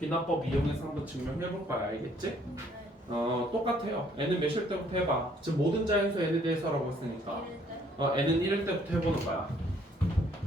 귀납법 이용해서 한번 증명해 볼 거야. 알겠지? 네. 똑같아요. n은 몇일 때부터 해봐. 지금 모든 자연수 n에 대해서라고 했으니까. 1일 때 n은 1일 때부터 해보는 거야.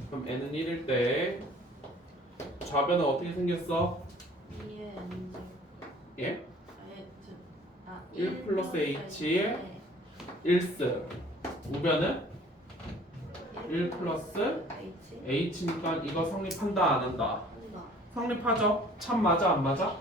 그럼 n은 1일 때 좌변은 어떻게 생겼어? 2의 n제 예? 1 플러스 h의 1승. 우변은 1 플러스 h h니까 이거 성립한다 안 한다? 한다. 성립하죠? 참 맞아 안 맞아?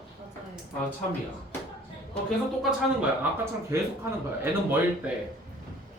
맞아요. 아 참이야. 계속 똑같이 하는 거야. 아까처럼 계속 하는 거야. n은 뭐일 때?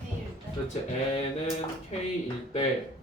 k일 때 그렇지. n은 k일 때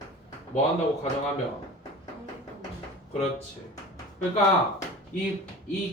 뭐 한다고 가정하면 성립한다. 그렇지. 그러니까 이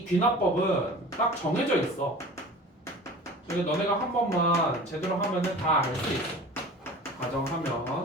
귀납법은 딱 정해져 있어. 그래서 너네가 한 번만 제대로 하면은 다 알 수 있어. 가정하면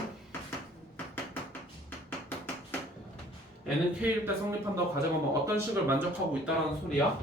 n은 k일 때 성립한다고 가정하면 어떤 식을 만족하고 있다는 소리야?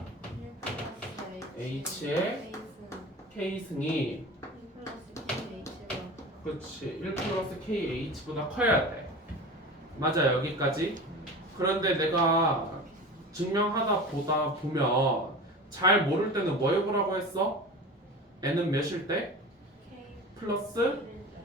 1 플러스 h의 k승이 1 플러스 kh가 그렇지 1 플러스 kh보다 커야 돼. 맞아 여기까지. 그런데 내가 증명하다 보다 보면 잘 모를 때는 뭐 해보라고 했어? n은 몇일 때? k 플러스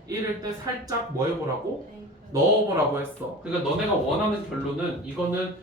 1일 때 살짝 뭐 해보라고? k 넣어보라고 했어. 그러니까 너네가 원하는 결론은 이거는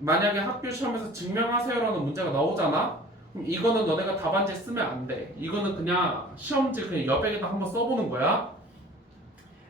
만약에 학교 시험에서 증명하세요라는 문제가 나오잖아? 그럼 이거는 너네가 답안지에 쓰면 안 돼. 이거는 그냥 시험지 그냥 여백에다 한번 써보는 거야.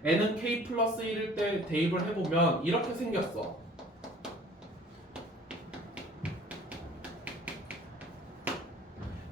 n은 k 플러스 1일 때 대입을 해보면 이렇게 생겼어.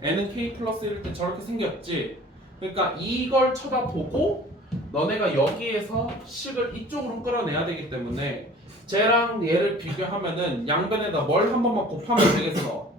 n은 k 플러스 1일 때 저렇게 생겼지. 그러니까 이걸 쳐다보고 너네가 여기에서 식을 이쪽으로 끌어내야 되기 때문에 쟤랑 얘를 비교하면은 양변에다 뭘 한 번만 곱하면 되겠어.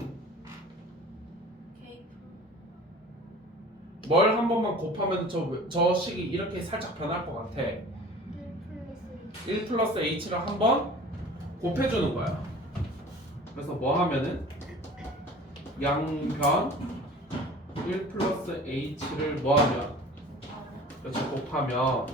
k 뭘 한 번만 곱하면 저 식이 이렇게 살짝 변할 것 같아. 1 플러스 1 플러스 h를 한번 곱해주는 거야. 그래서 뭐 하면은 양변 1 플러스 h를 뭐 하면 그렇지 곱하면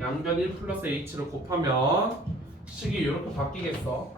양변 1 플러스 h를 곱하면 식이 이렇게 바뀌겠어.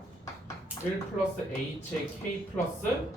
1 플러스 h의 k 플러스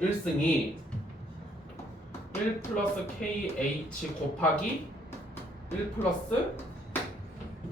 1승이 1 플러스 kh 곱하기 1 플러스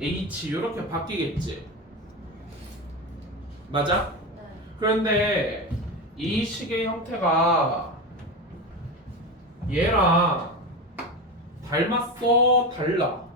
h 이렇게 바뀌겠지. 맞아? 네. 그런데 이 식의 형태가 얘랑 닮았어? 달라?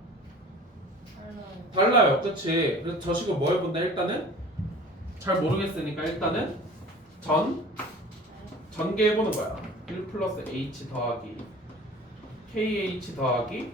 달라요. 달라요. 그치? 그래서 저 식을 뭐 해본다? 일단은 잘 모르겠으니까 일단은 전개해보는 거야. 1 플러스 h 더하기 kh 더하기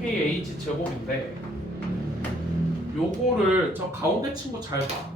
kh 제곱인데 요거를 저 가운데 친구 잘 봐.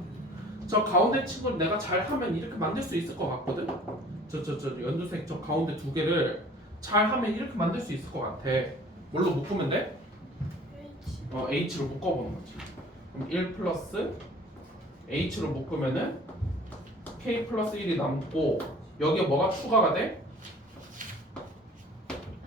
저 가운데 친구를 내가 잘 하면 이렇게 만들 수 있을 것 같거든? 저 연두색 저 가운데 두 개를 잘 하면 이렇게 만들 수 있을 것 같아. 뭘로 묶으면 돼? h로 묶어보는 거지. 그럼 1 플러스 h로 묶으면은 k 플러스 1이 남고 여기에 뭐가 추가가 돼?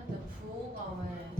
근데 부호가 왜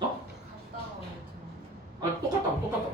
어? 같다고 그러죠? 아 똑같다.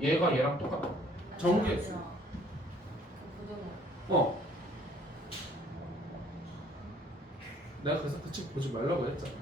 얘가 얘랑 똑같다. 정계. 그 부등호. 어. 내가 그래서 그 책 보지 말라고 했잖아.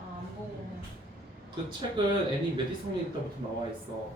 안 보고 그 책은 애니 몇 이상일 때부터 나와 있어.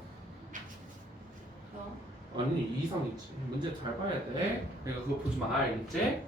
그럼 아니 2 이상이지. 문제 잘 봐야 돼. 내가 그거 보지 마. 알겠지?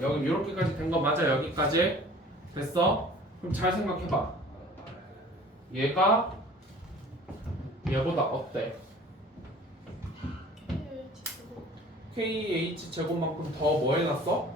여기 이렇게까지 된 거 맞아. 여기까지 됐어? 그럼 잘 생각해봐. 얘가 얘보다 어때? KH 제곱만큼 더 뭐 해놨어?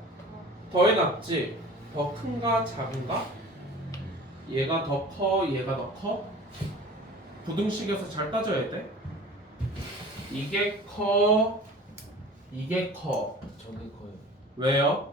더 해놨지? 더 큰가 작은가? 얘가 더 커? 얘가 더 커? 부등식에서 잘 따져야 돼. 이게 커, 이게 커. 저게 거의 왜요?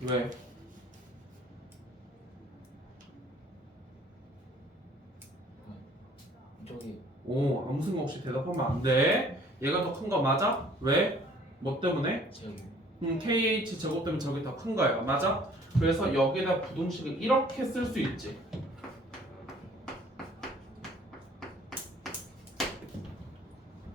왜? 이쪽이 아무 생각 없이 대답하면 안 돼. 얘가 더 큰 거 맞아? 왜? 뭐 때문에? 제곱. KH 제곱 때문에 저기 더 큰 거예요. 맞아? 그래서 여기다 부동식을 이렇게 쓸 수 있지.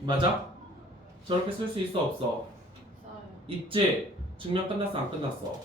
맞아? 저렇게 쓸 수 있어 없어? 써요. 있지? 증명 끝났어 안 끝났어?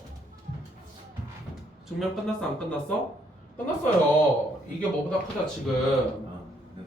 증명 끝났어 안 끝났어? 끝났어요. 이게 뭐보다 크다 지금. 아, 네.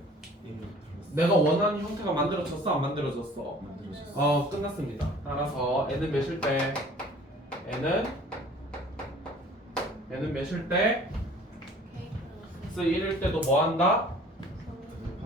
1 플러스 내가 원하는 형태가 만들어졌어 안 만들어졌어? 만들어졌어. 끝났습니다. 따라서 n은 몇일 때? n은 몇일 때? K 플러스 1일 때도 뭐 한다?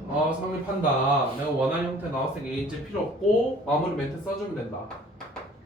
성립한다. 성립한다. 내가 원하는 형태 나왔으니까 이제 필요 없고 마무리 멘트 써주면 된다.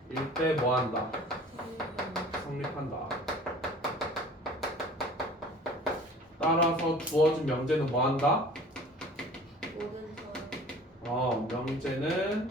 1 때 뭐 한다? 성립한다. 따라서 주어진 명제는 뭐 한다? 오른손 명제는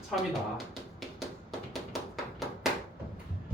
참이다.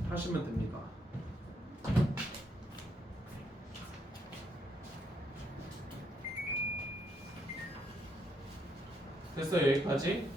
하시면 됩니다. 됐어 여기까지?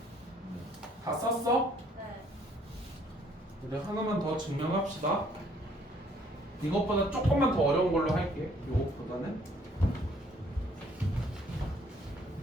다 썼어? 네. 우리 하나만 더 증명합시다. 이것보다 조금만 더 어려운 걸로 할게. 이것보다는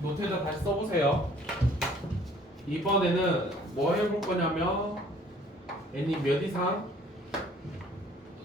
노트에다 다시 써보세요. 이번에는 뭐 해볼 거냐면 n이 몇 이상?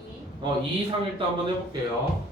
2 2 이상일 때 한번 해볼게요.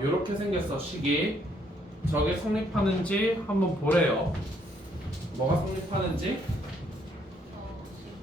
요렇게 생겼어 식이. 저게 성립하는지 한번 보래요. 뭐가 성립하는지?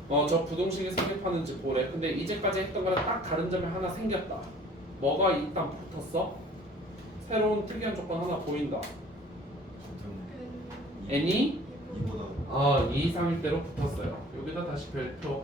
지금 저 부동식이 성립하는지 보래. 근데 이제까지 했던 거랑 딱 다른 점이 하나 생겼다. 뭐가 일단 붙었어? 새로운 특이한 조건 하나 보인다. n이 2보다 2 이상일 때로 붙었어요. 여기다 다시 별표.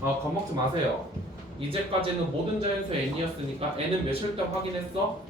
겁먹지 마세요. 이제까지는 모든 자연수 n이었으니까 n은 몇일 때 확인했어?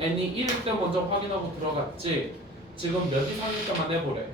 n이 1일 때 먼저 확인하고 들어갔지. 지금 몇 이상일 때만 해보래.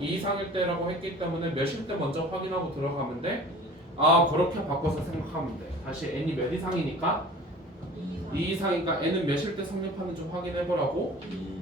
2 이상일 때라고 했기 때문에 몇일 때 먼저 확인하고 들어가면 돼? 그렇게 바꿔서 생각하면 돼. 다시 n이 몇 이상이니까? 2 이상이니까 n은 몇일 때 성립하는지 확인해보라고.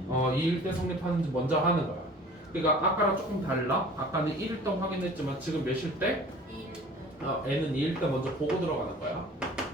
2일 때 성립하는지 먼저 하는 거야. 그러니까 아까랑 조금 달라. 아까는 1일 때 확인했지만 지금 몇일 때? 2일 n은 2일 때 먼저 보고 들어가는 거야.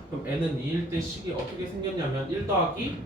그럼 n은 2일 때 식이 어떻게 생겼냐면 1 더하기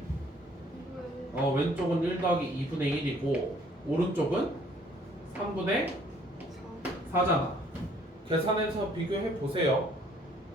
왼쪽은 1 더하기 2분의 1이고 오른쪽은 3분의 4잖아. 계산해서 비교해 보세요.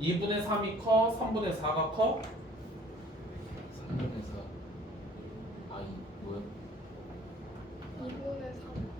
2분의 3이 커? 3분의 4가 커? 3분에서 아이 뭐야?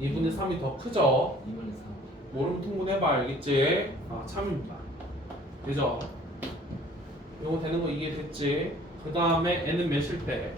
2분의 3이 더 크죠? 2분의 3. 모르면 통분해봐. 알겠지? 참입니다. 되죠? 요거 되는 거 이해됐지? 그 다음에 n은 몇일 때?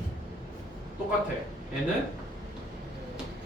똑같아. n은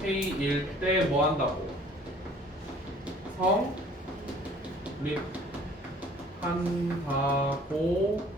k1 때 뭐 한다고? 성립한다고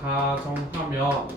가정하면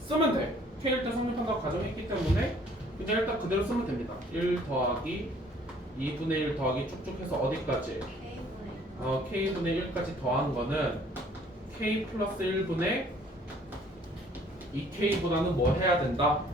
쓰면 돼. k일 때 성립한다고 가정했기 때문에 그냥 일단 그대로 쓰면 됩니다. 1 더하기 2분의 1 더하기 쭉쭉 해서 어디까지? K분의 k분의 1까지 더한 거는 k 플러스 1분의 2k보다는 뭐 해야 된다?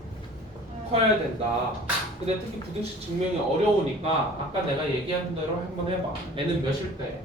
커야 된다. 근데 특히 부등식 증명이 어려우니까 아까 내가 얘기한 대로 한번 해봐. n은 몇일 때?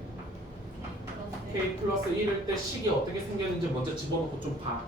k 플러스 1일 때 식이 어떻게 생겼는지 먼저 집어넣고 좀 봐.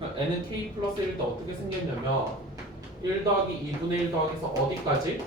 n은 k 플러스 1일 때 어떻게 생겼냐면 1 더하기 2분의 1 더하기서 어디까지?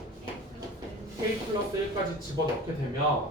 k 플러스 1까지 집어넣게 되면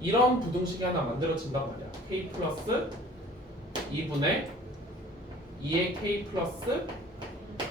이런 부등식이 하나 만들어진단 말이야. k 플러스 2분의 2의 k 플러스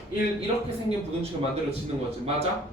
1 이렇게 생긴 부등식이 만들어지는 거지. 맞아?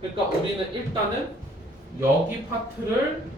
그러니까 우리는 일단은 여기 파트를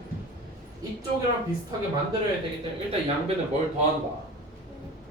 이쪽이랑 비슷하게 만들어야 되기 때문에 일단 양변에 뭘 더한다.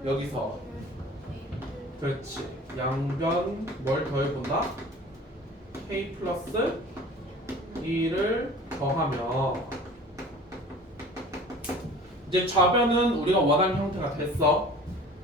여기서 그렇지. 양변 뭘 더해본다? k 플러스 1을 더하면 이제 좌변은 우리가 원하는 형태가 됐어.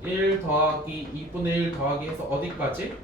1 더하기 2분의 1 더하기 해서 어디까지?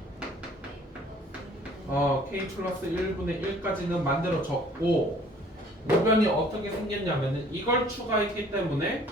k 플러스 1분의 1까지는 만들어졌고 우변이 어떻게 생겼냐면은 이걸 추가했기 때문에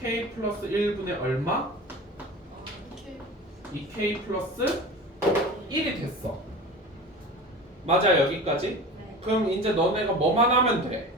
k 플러스 1분의 얼마? 2k 플러스 1이 됐어. 맞아 여기까지? 그럼 이제 너네가 뭐만 하면 돼?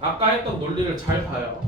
아까 했던 논리를 잘 봐요.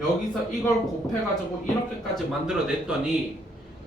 여기서 이걸 곱해가지고 이렇게까지 만들어냈더니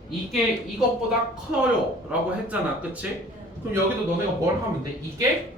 이게 이것보다 커요 라고 했잖아 그치? 그럼 여기도 너네가 뭘 하면 돼? 이게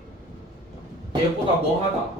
얘보다 뭐하다?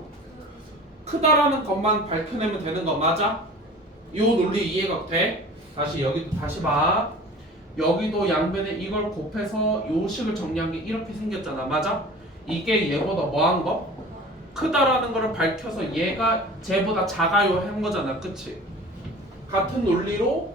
크다라는 것만 밝혀내면 되는 거 맞아? 이 논리 이해가 돼? 다시 여기도 다시 봐. 여기도 양변에 이걸 곱해서 요 식을 정리한 게 이렇게 생겼잖아 맞아? 이게 얘보다 뭐한 거? 크다라는 거를 밝혀서 얘가 쟤보다 작아요 한 거잖아 그치? 같은 논리로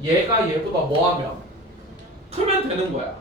얘가 얘보다 뭐하면 크면 되는 거야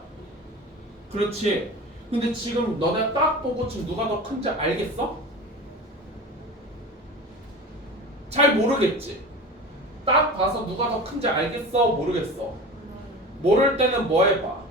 그렇지? 근데 지금 너네 딱 보고 지금 누가 더 큰지 알겠어? 잘 모르겠지? 딱 봐서 누가 더 큰지 알겠어? 모르겠어? 모를 때는 뭐 해봐?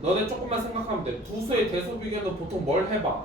너네 조금만 생각하면 돼. 두 수의 대소 비교는 보통 뭘 해봐?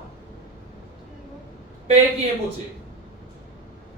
빼기 해보지.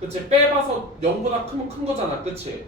그치? 빼봐서 0보다 크면 큰 거잖아. 그치?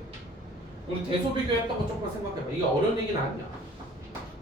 우리 대소 비교 했던 거 조금만 생각해봐. 이게 어려운 얘기는 아니야.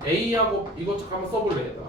A하고 이거 잠깐만 써볼래 얘들아.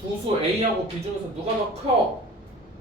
두 수 A하고 B 중에서 누가 더 커?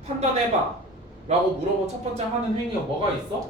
판단해봐 라고 물어본 첫 번째 하는 행위가 뭐가 있어?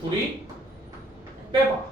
둘이 빼봐.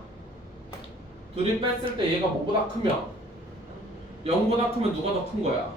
둘이 뺐을 때 얘가 뭐보다 크면 0보다 크면 누가 더 큰 거야?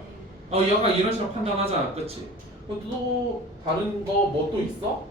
얘가 이런 식으로 판단하잖아 그치? 또 다른 거 뭐 또 있어?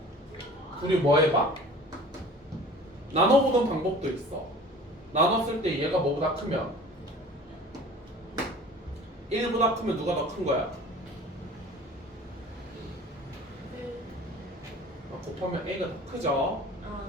둘이 뭐 해봐? 나눠보는 방법도 있어. 나눴을 때 얘가 뭐보다 크면 1보다 크면 누가 더 큰 거야? 곱하면 A가 더 크죠?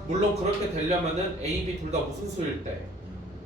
물론 그렇게 되려면은 A, B 둘 다 무슨 수일 때?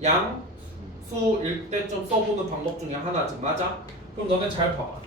양수일 때 좀 써보는 방법 중에 하나지 맞아? 그럼 너네 잘 봐봐.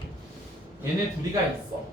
얘네 둘이가 있어.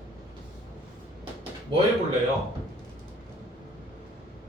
뭐 해볼래요?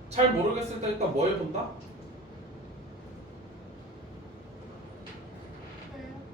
잘 모르겠을 때 일단 뭐 해본다?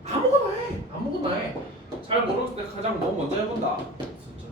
아무거나 해. 아무거나 해. 잘 모르겠을 때 가장 뭐 먼저 해본다. 숫자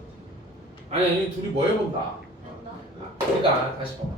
아니 둘이 뭐 해본다. 그러니까 다시 봐봐.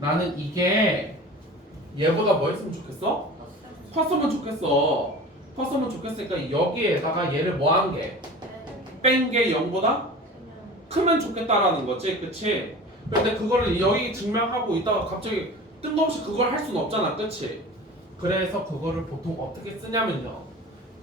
나는 이게 얘보다 뭐 했으면 좋겠어? 컸으면 좋겠어. 컸으면 좋겠으니까 여기에다가 얘를 뭐 한 게? 뺀 게 0보다 크면 좋겠다라는 거지. 그치? 근데 그거를 여기 증명하고 있다가 갑자기 뜬금없이 그걸 할 수는 없잖아. 그치? 그래서 그거를 보통 어떻게 쓰냐면요.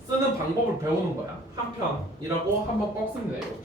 쓰는 방법을 배우는 거야. 한 편이라고 한번 꼭 씁니다. 이렇게.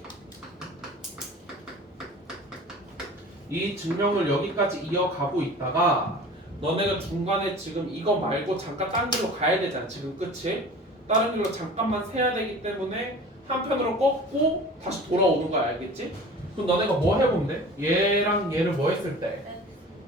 이 증명을 여기까지 이어가고 있다가 너네가 중간에 지금 이거 말고 잠깐 딴 길로 가야 되잖아. 지금 그치? 다른 길로 잠깐만 세야 되기 때문에 한편으로 꺾고 다시 돌아오는 거야. 알겠지? 그럼 너네가 뭐 해보면 돼? 얘랑 얘를 뭐 했을 때?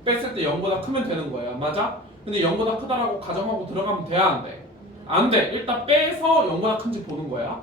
뺐을 때 0보다 크면 되는 거야. 맞아? 근데 0보다 크다라고 가정하고 들어가면 돼야 안 돼? 안 돼. 일단 빼서 0보다 큰지 보는 거야.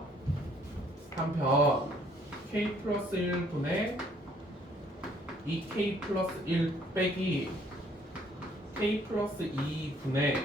한편 k 플러스 1분의 2k 플러스 1 빼기 k 플러스 2분의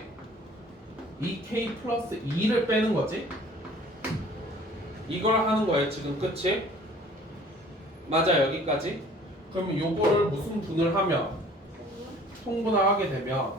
2k 플러스 2를 빼는 거지? 이걸 하는 거예요 지금. 그치? 맞아 여기까지? 그러면 요거를 무슨 분을 하면 통분할하게 되면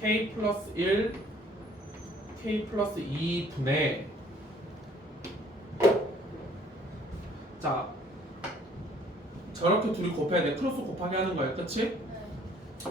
k 플러스 1 k 플러스 2분의 자 저렇게 둘이 곱해야 돼. 크로스 곱하기 하는 거예요. 그치?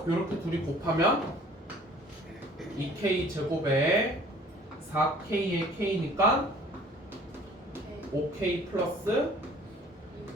이렇게 둘이 곱하면 2k 제곱에 4k의 k니까 5k 플러스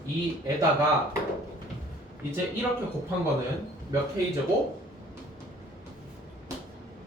2에다가 이제 이렇게 곱한 거는 몇 k 제곱?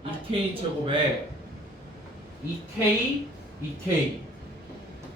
2k 제곱에 2k, 2k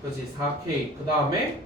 그치? 4k 그 다음에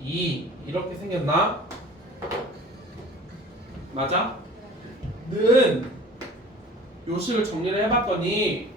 2 이렇게 생겼나? 맞아? 는 요 식을 정리를 해봤더니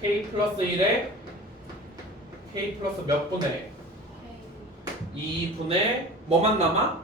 k 플러스 1에 k 플러스 몇 분의 K 2분의 뭐만 남아?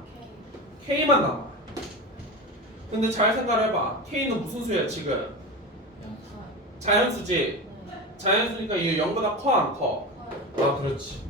K k만 남아. 근데 잘 생각해봐. k는 무슨 수야 지금? 자연수지. 네. 자연수니까 이게 0보다 커 안 커? 아 그렇지.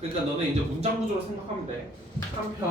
그러니까 너네 이제 문장 구조로 생각하면 돼. 한편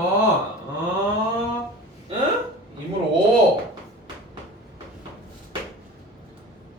응? 이므로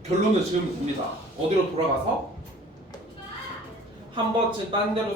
결론은 지금입니다. 어디로 돌아가서 한 번쯤 딴 데로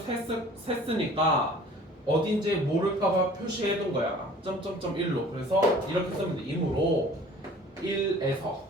셌으니까 어딘지 모를까봐 표시해둔 거야. 점점점 1로. 그래서 이렇게 쓰면 돼. 이므로 1에서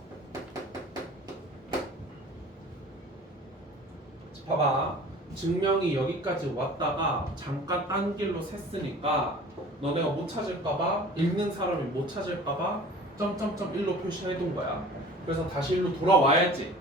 봐봐. 증명이 여기까지 왔다가 잠깐 딴 길로 샜으니까 너네가 못 찾을까봐 읽는 사람이 못 찾을까봐 점점점 1로 표시해둔 거야. 그래서 다시 1로 돌아와야지.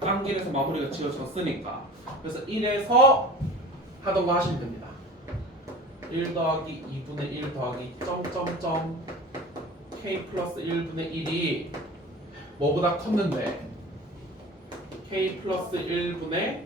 딴 길에서 마무리가 지어졌으니까. 그래서 1에서 하던 거 하시면 됩니다. 1 더하기 2분의 1 더하기 점점점 k 플러스 1분의 1이 뭐보다 컸는데 k 플러스 1분의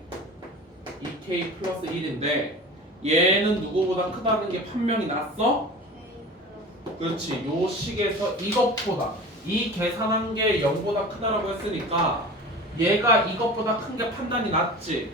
2k 플러스 1인데 얘는 누구보다 크다는 게 판명이 났어? K 그렇지. 요 식에서 이것보다 이 계산한 게 0보다 크다라고 했으니까 얘가 이것보다 큰 게 판단이 났지.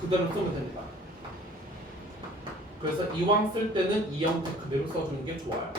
그대로 쓰면 됩니다. 그래서 이왕 쓸 때는 이 형태 그대로 써주는 게 좋아요.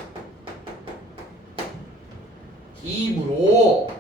이므로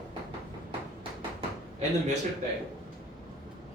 n은 몇일 때?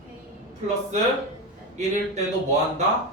K 플러스 1일 때도 뭐 한다?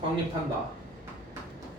성립한다.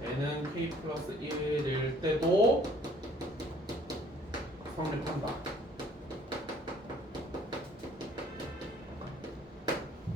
n은 k 플러스 1일 때도 성립한다.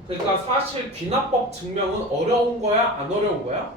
그러니까 사실 귀납법 증명은 어려운 거야? 안 어려운 거야?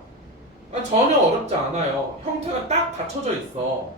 아니, 전혀 어렵지 않아요. 형태가 딱 갖춰져 있어.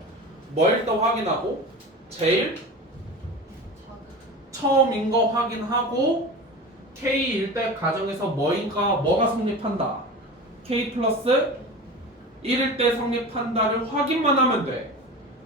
뭐 일단 확인하고 제일 처음인 거 확인하고 K일 때 가정에서 뭐가 성립한다. K 플러스 1일 때 성립한다를 확인만 하면 돼.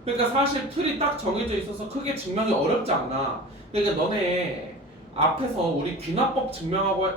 그러니까 사실 틀이 딱 정해져 있어서 크게 증명이 어렵지 않아. 그러니까 너네 앞에서 우리 귀납법 증명하고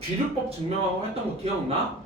귀류법 증명하고 했던 거 기억나?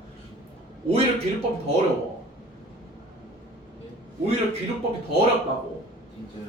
오히려 귀류법이 더 어려워. 오히려 귀류법이 더 어렵다고. 진짜요?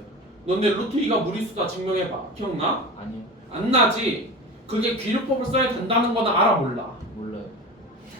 너네 루트 2가 무리수다 증명해봐. 기억나? 아니요. 안 나지? 그게 귀류법을 써야 된다는 거는 알아 몰라? 몰라요.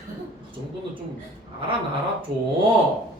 그 정도는 좀 알아 좀.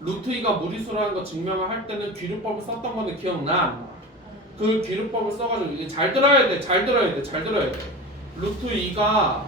루트 2가 무리수라는 거 증명을 할 때는 귀류법을 썼던 거는 기억나? 그 귀류법을 써가지고 이게 잘 들어야 돼. 루트 2가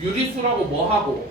유리수라고 뭐하고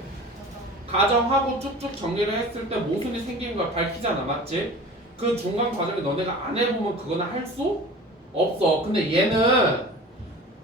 가정하고 쭉쭉 정리를 했을 때 모순이 생기는 걸 밝히잖아. 맞지? 그 중간 과정에 너네가 안 해보면 그거는 할 수 없어. 근데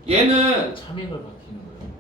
얘는 참인 걸 밝히는 거예요.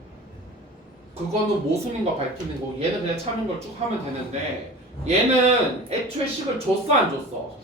그거는 모순인 거 밝히는 거고 얘는 그냥 참인 걸 쭉 하면 되는데 얘는 애초에 식을 줬어 안 줬어?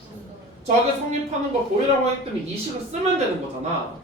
저게 성립하는 거 보이라고 했더니 이 식을 쓰면 되는 거잖아.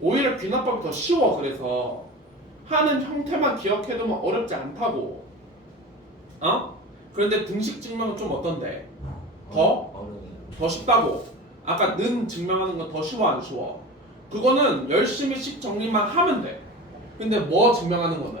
오히려 귀납법이 더 쉬워. 그래서 하는 형태만 기억해두면 어렵지 않다고. 어? 그런데 등식 증명은 좀 어떤데? 어려워요. 더 쉽다고. 아까 는 증명하는 건 더 쉬워 안 쉬워? 그거는 열심히 식 정리만 하면 돼. 근데 뭐 증명하는 거는?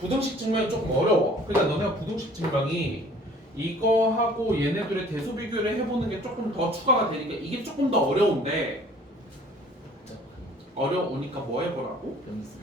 부등식 증명이 조금 어려워. 그러니까 너네가 부등식 증명이 이거하고 얘네들의 대수 비교를 해보는 게 조금 더 추가가 되니까 이게 조금 더 어려운데 어려우니까 뭐 해보라고? 연습.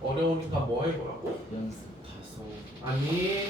어려우니까 뭐 해보라고? 연습. 다섯. 아니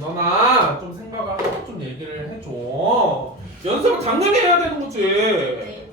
너나 좀 생각을 하고 좀 얘기를 해줘. 연습을 당연히 해야 되는 거지. 네,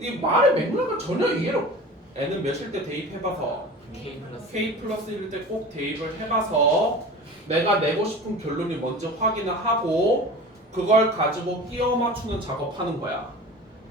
이 말의 맥락을 전혀 이해를 n은 몇일 때 대입해봐서 K 플러스. k 플러스 1일 때 꼭 대입을 해봐서 내가 내고 싶은 결론이 먼저 확인을 하고 그걸 가지고 끼워 맞추는 작업하는 거야.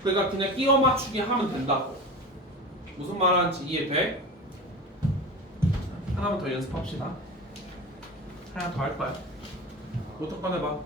그러니까 그냥 끼워 맞추기 하면 된다고. 무슨 말하는지 이해돼? 하나만 더 연습합시다. 하나 더 할 거야. 노트 꺼내봐.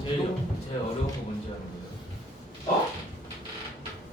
제일 어려운 거 뭔지 아는 거예요? 어?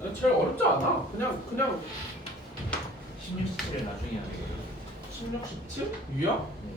아니, 제일 어렵지 않아. 그냥 16, 17을 나중에 하는 거예요. 16, 17? 유야? 네.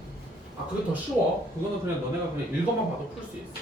아 아 그게 더 쉬워. 그거는 그냥 너네가 그냥 읽어만 봐도 풀 수 있어.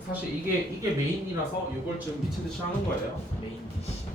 사실 이게 메인이라서 이걸 지금 미친 듯이 하는 거예요. 메인 DC.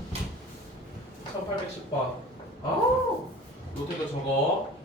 1810번. 아우 노트도 적어.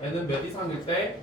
n은 몇 이상일 때?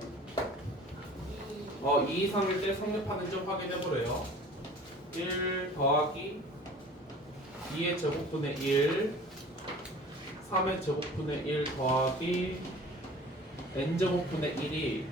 2 이상일 때 성립하는지 확인해 보래요. 1 더하기 2의 제곱분의 1 3의 제곱분의 1 더하기 n제곱분의 1이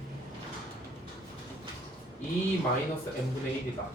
2 마이너스 n분의 1이다.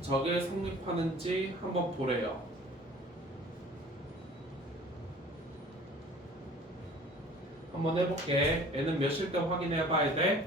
저게 성립하는지 한번 보래요. 한번 해볼게. n은 몇일 때 확인해 봐야 돼?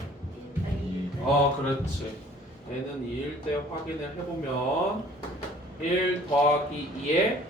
그렇지. n은 2일 때 확인을 해보면 1 더하기 2의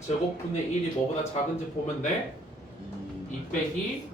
제곱분의 1이 뭐보다 작은지 보면 돼? 2 빼기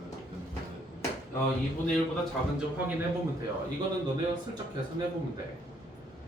2분의 1보다 작은지 확인해보면 돼요. 이거는 너네가 슬쩍 계산해보면 돼.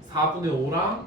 4분의 5랑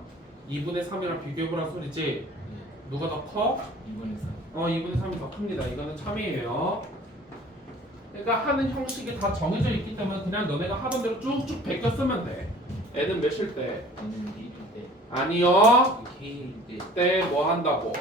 2분의 3이랑 비교해보란 소리지? 네. 누가 더 커? 2분의 3. 2분의 3이 더 큽니다. 이거는 참이에요. 그러니까 하는 형식이 다 정해져 있기 때문에 그냥 너네가 하던 대로 쭉쭉 베껴 쓰면 돼. n은 몇일 때? 저는 1일 때. 아니요. K일 때. 때 뭐 한다고?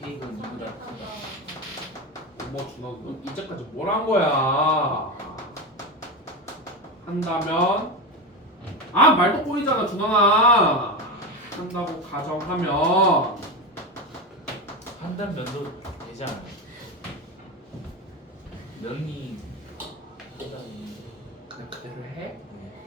K가 2보다 크다. 뭐 준호 너 이제까지 뭘 한 거야? 한다면 말도 꼬이잖아 준호아. 한다고 가정하면 한단 면도 되지 않아요? 면이 크다니. 그냥 그대로 해?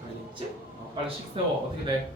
알겠지? 빨리 식 세워. 어떻게 돼?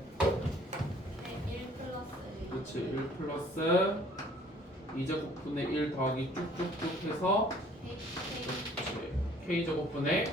1 플러스 그렇지. 1 플러스 2제곱분의 1 더하기 쭉쭉쭉 해서 그렇지. k제곱분의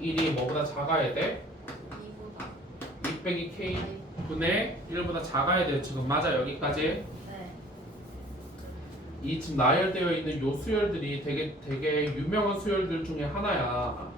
1이 뭐보다 작아야 돼? 2보다 2 빼기 k분의 1보다 작아야 돼요. 지금 맞아 여기까지? 네. 이 지금 나열되어 있는 요 수열들이 되게 유명한 수열들 중에 하나야.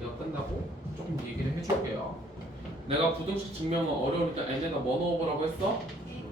이거 끝나고 조금 얘기를 해줄게요. 내가 부등식 증명은 어려우니까 n에다 뭐 넣어보라고 했어? K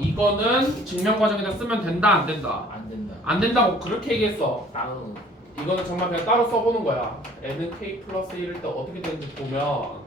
이거는 증명 과정에다 쓰면 된다 안 된다? 안 된다. 안 된다고 그렇게 얘기했어. 따로. 이거는 정말 그냥 따로 써보는 거야. n은 k 플러스 1일 때 어떻게 되는지 보면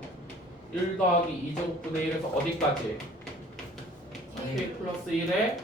1 더하기 2제곱분의 1에서 어디까지? k 플러스 1의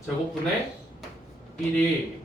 제곱분의 1이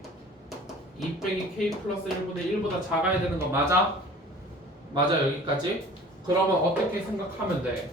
2 빼기 k 플러스 1분의 1보다 작아야 되는 거 맞아? 맞아 여기까지? 그러면 어떻게 생각하면 돼?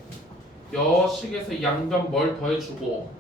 여 식에서 양변 뭘 더해주고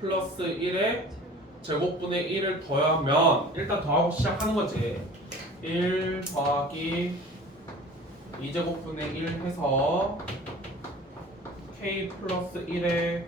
플러스 1에 제곱분의 1을 더하면 일단 더하고 시작하는 거지. 1 더하기 2제곱분의 1 해서 k 플러스 1의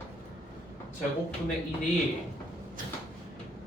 제곱분의 1이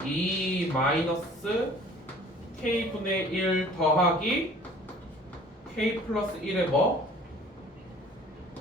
2 마이너스 k분의 1 더하기 k 플러스 1의 뭐?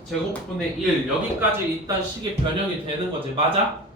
제곱분의 1 여기까지 일단 식이 변형이 되는 거지 맞아?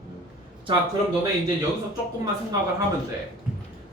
자 그럼 너네 이제 여기서 조금만 생각을 하면 돼.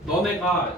너네가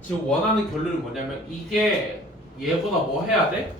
지금 원하는 결론은 뭐냐면 이게 얘보다 뭐 해야 돼?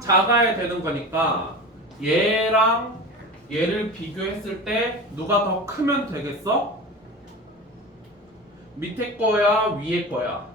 작아야 되는 거니까 얘랑 얘를 비교했을 때 누가 더 크면 되겠어? 밑에 거야 위에 거야?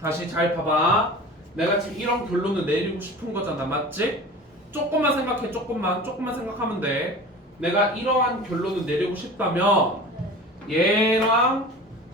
다시 잘 봐봐. 내가 지금 이런 결론을 내리고 싶은 거잖아 맞지? 조금만 생각해 조금만 생각하면 돼. 내가 이러한 결론을 내리고 싶다면 얘랑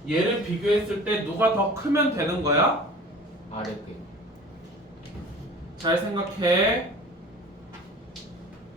얘를 비교했을 때 누가 더 크면 되는 거야? 아래 게. 잘 생각해.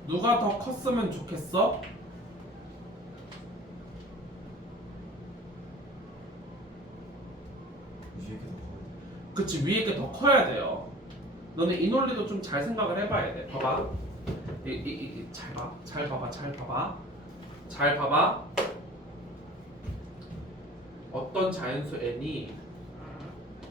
누가 더 컸으면 좋겠어? 그치 위에 게 더 커야 돼요. 너네 이 논리도 좀 잘 생각을 해봐야 돼. 봐봐. 잘 봐봐. 어떤 자연수 n이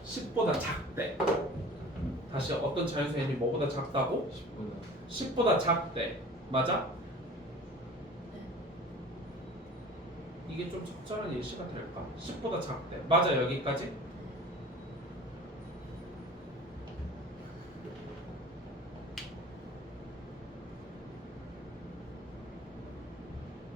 10보다 작대. 다시 어떤 자연수 n이 뭐보다 작다고? 10보다 작대. 맞아? 이게 좀 적절한 예시가 될까? 10보다 작대. 맞아 여기까지?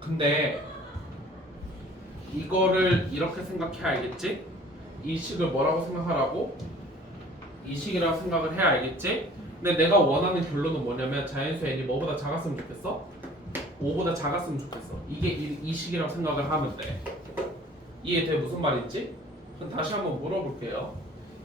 근데 이거를 이렇게 생각해야 알겠지? 이 식을 뭐라고 생각하라고? 이 식이라고 생각을 해야 알겠지? 근데 내가 원하는 결론은 뭐냐면 자연수 n이 뭐보다 작았으면 좋겠어? 5보다 작았으면 좋겠어. 이게 이 식이라고 생각을 하면 돼. 이해돼? 무슨 말인지? 그럼 다시 한번 물어볼게요.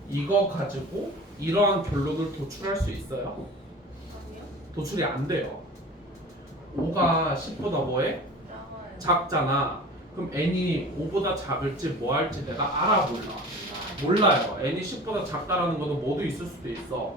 이거 가지고 이러한 결론을 도출할 수 있어요? 아니요. 도출이 안 돼요. 5가 10보다 뭐해? 작아요. 작잖아. 그럼 n이 5보다 작을지 뭐 할지 내가 알아 몰라? 몰라요. n이 10보다 작다라는 거는 뭐도 있을 수도 있어.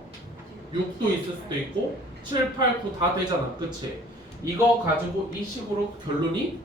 6도 있을 수도 있고 7, 8, 9 다 되잖아. 그치? 이거 가지고 이 식으로 결론이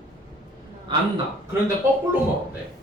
안 나. 그런데 거꾸로면 어때?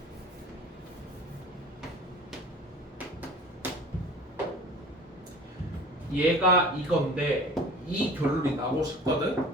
얘가 이건데 이 결론이 나고 싶거든?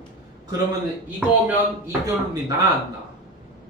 그러면 이거면 이 결론이 나 안 나?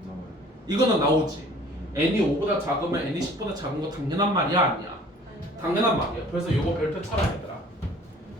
나와요. 이거는 나오지. n이 5보다 작으면 n이 10보다 작은 거 당연한 말이야 아니야? 당연한 말이야. 그래서 이거 별표 쳐라 얘들아.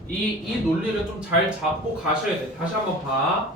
이 논리를 좀 잘 잡고 가셔야 돼. 다시 한번 봐.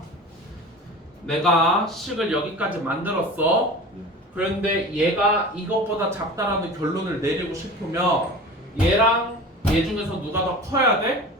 내가 식을 여기까지 만들었어. 그런데 얘가 이것보다 작다라는 결론을 내리고 싶으면 얘랑 얘 중에서 누가 더 커야 돼?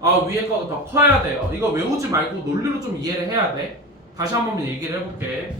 아, 위에 거가 더 커야 돼요. 이거 외우지 말고 논리로 좀 이해를 해야 돼. 다시 한번 얘기를 해볼게.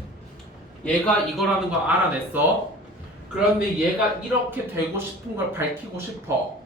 얘가 이거라는 거 알아냈어. 그런데 얘가 이렇게 되고 싶은 걸 밝히고 싶어.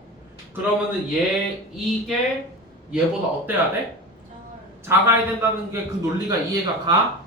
그러면은 이게 얘보다 어때야 돼? 작아야 된다는 게 그 논리가 이해가 가?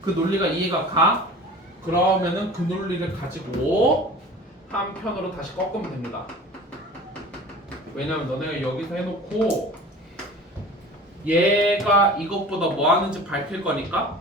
그 논리가 이해가 가? 그러면은 그 논리를 가지고 한편으로 다시 꺾으면 됩니다. 왜냐면 너네가 여기서 해놓고 얘가 이것보다 뭐 하는지 밝힐 거니까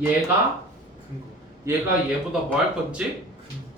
얘가 얘보다 뭐 할 건지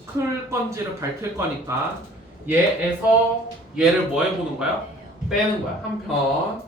클 건지를 밝힐 거니까 얘에서 얘를 뭐 해보는 거야? 빼는 거야. 한편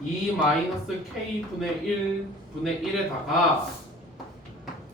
2 마이너스 k 분의 1 분의 1에다가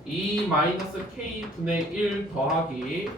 2 마이너스 k 분의 1 더하기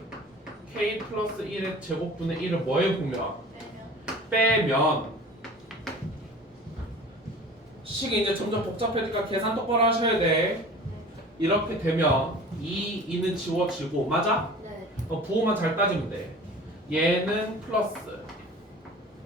k 플러스 1의 제곱분의 1을 뭐 해보면? 빼면 식이 이제 점점 복잡해지니까 계산 똑바로 하셔야 돼. 이렇게 되면 2는 지워지고 맞아? 네. 부호만 잘 따지면 돼. 얘는 플러스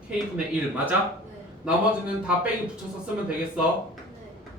k분의 1 맞아? 네. 나머지는 다 빼기 붙여서 쓰면 되겠어. 네.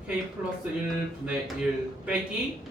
k 플러스 1분의 1 빼기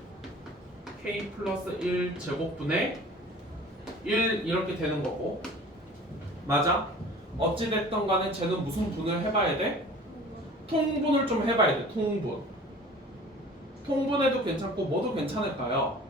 k 플러스 1 제곱분의 1 이렇게 되는 거고 맞아? 어찌됐든 간에 쟤는 무슨 분을 해봐야 돼? 통분을 좀 해봐야 돼. 통분해도 괜찮고 뭐도 괜찮을까요?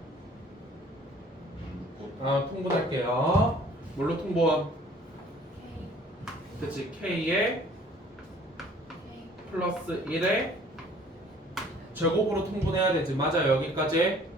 통분할게요. 뭘로 통분? 그치 k에 플러스 1에 제곱으로 통분해야 되지. 맞아 여기까지.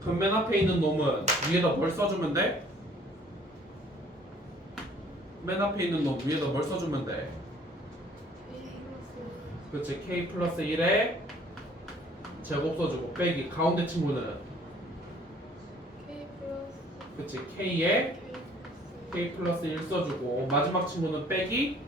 그럼 맨 앞에 있는 놈은 위에다 뭘 써주면 돼? 맨 앞에 있는 놈 위에다 뭘 써주면 돼? 그치 k 플러스 1에 제곱 써주고 빼기 가운데 친구는 그치 k에 k 플러스 1 써주고 마지막 친구는 빼기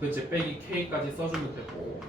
그치 빼기 k까지 써주면 되고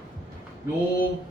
요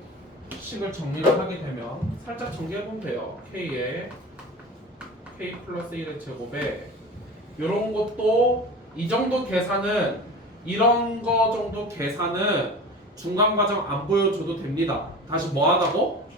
식을 정리를 하게 되면 살짝 정리해보면 돼요. k에 k 플러스 1의 제곱에 요런 것도 이 정도 계산은 이런 거 정도 계산은 중간 과정 안 보여줘도 됩니다. 다시 뭐 하다고?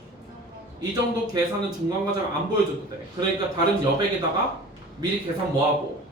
이 정도 계산은 중간 과정 안 보여줘도 돼. 그러니까 다른 여백에다가 미리 계산 뭐 하고?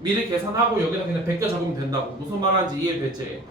미리 계산하고 여기다 그냥 베껴 적으면 된다고. 무슨 말하는지 이해되지?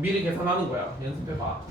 미리 계산하는 거야. 연습해봐.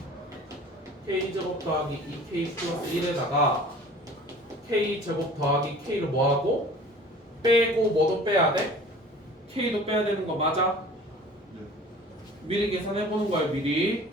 k제곱 더하기 2k 플러스 1에다가 k제곱 더하기 k를 뭐 하고? 빼고 뭐도 빼야 돼? k도 빼야 되는 거 맞아? 미리 계산해보는 거야 미리.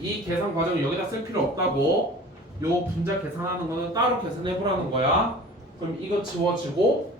이 계산 과정을 여기다 쓸 필요 없다고. 요 분자 계산하는 거는 따로 계산해보라는 거야. 그럼 이거 지워지고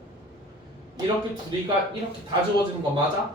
이렇게 둘이가 이렇게 다 지워지는 거 맞아?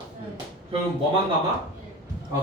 결국 뭐만 남아?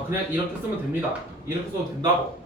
그냥 이렇게 쓰면 됩니다. 이렇게 써도 된다고.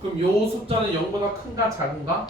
그럼 요 숫자는 0보다 큰가 작은가?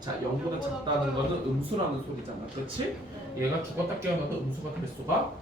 자 0보다 작다는 거는 음수라는 소리잖아. 그렇지? 얘가 죽었다 깨어나도 음수가 될 수가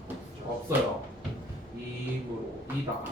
없어요. 2 3이다.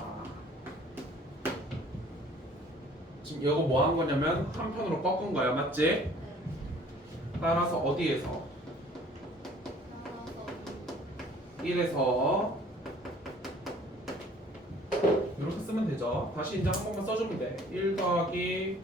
지금 이거 뭐 한 거냐면 한편으로 꺾은 거야, 맞지? 네. 따라서 어디에서? 따라서 1에서 이렇게 쓰면 되죠. 다시 이제 한 번만 써주면 돼. 1 더하기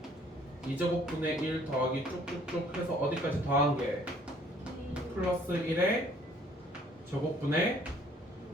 2제곱분의 1 더하기 쭉쭉쭉 해서 어디까지 더한 게 플러스 1에 제곱분의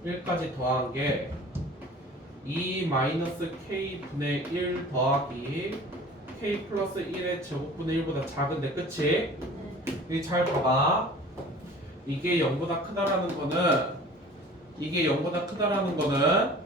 1까지 더한 게 2 마이너스 k분의 1 더하기 k 플러스 1의 제곱분의 1보다 작은데, 그치? 네. 여기 잘 봐봐. 이게 0보다 크다라는 거는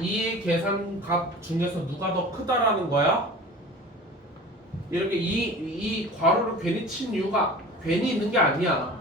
이 계산값 중에서 누가 더 크다라는 거야? 이렇게 이 괄호를 괜히 친 이유가 괜히 있는 게 아니야.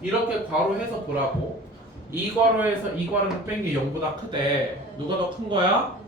이렇게 괄호해서 보라고. 이 괄호에서 이 괄호를 뺀 게 0보다 크대. 누가 더 큰 거야?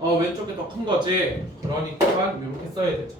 왼쪽이 왼쪽이 더 큰 거지. 그러니까 이렇게 써야 되죠.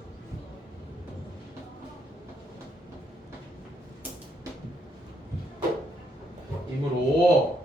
이므로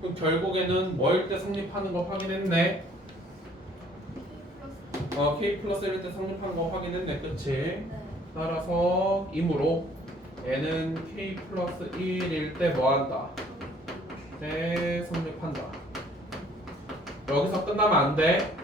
그럼 결국에는 뭐일 때 성립하는 거 확인했네. k 플러스 1일 때 성립하는 거 확인했네, 그치? 네. 따라서 이므로 n은 k 플러스 1일 때 뭐한다? 때 성립한다. 여기서 끝나면 안 돼.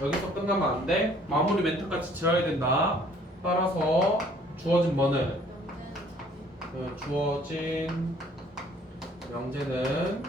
여기서 끝나면 안 돼. 마무리 멘트까지 지어야 된다. 따라서 주어진 뭐는? 명제는 3이 주어진 명제는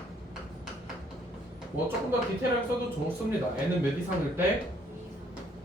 뭐 조금 더 디테일하게 써도 좋습니다. n은 몇 이상일 때?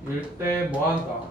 2 일 때 뭐한다?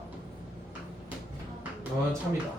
3 참이다.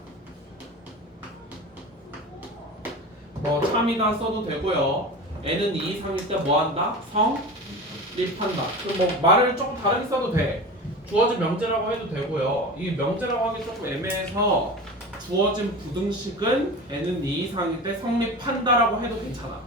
뭐 참이다 써도 되고요. n은 2 이상일 때 뭐한다? 성립한다. 그럼 뭐 말을 조금 다르게 써도 돼. 주어진 명제라고 해도 되고요. 이 명제라고 하기 조금 애매해서 주어진 부등식은 n은 2 이상일 때 성립한다라고 해도 괜찮아.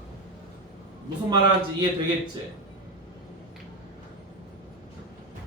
무슨 말 하는지 이해되겠지?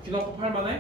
귀납법 할만해?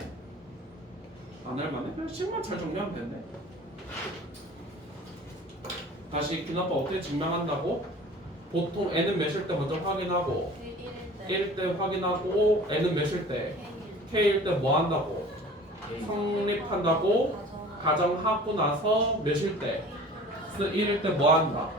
안 할만해? 그냥 식만 잘 정리하면 되는데. 다시 귀납법 어떻게 증명한다고? 보통 n은 몇일 때 먼저 확인하고 1일 때 확인하고 n은 몇일 때? k일 때 뭐 한다고? 성립한다고 가정하고 나서 몇일 때? 1일 때 뭐 한다?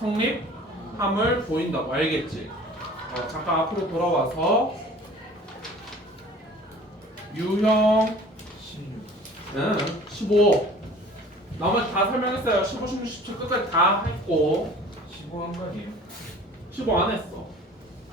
성립함을 보인다고. 알겠지? 잠깐 앞으로 돌아와서 유형 16. 15 나머지 다 설명했어요. 15, 16, 17 끝까지 다 했고 15 한 번이에요. 15 안 했어.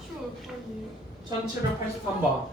15번이요 1783번.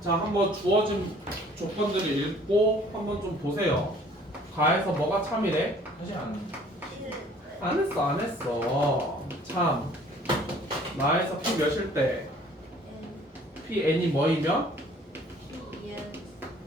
자, 한번 주어진 조건들을 읽고 한번 좀 보세요. 가에서 뭐가 참이래? 하지 않는. 안 했어. 참. 나에서 p 몇일 때? p n이 뭐이면?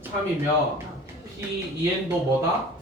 참이면 p 2n도 뭐다?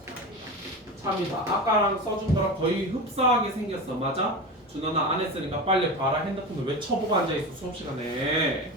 참이다. 아까랑 써준 거랑 거의 흡사하게 생겼어. 맞아? 준호나 안 했으니까 빨리 봐라. 핸드폰을 왜 쳐보고 앉아있어 수업 시간에.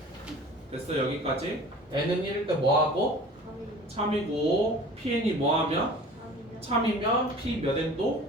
됐어 여기까지. n은 1일 때 뭐하고? 참이고 pn이 뭐하면? 참이면 p 몇 n도?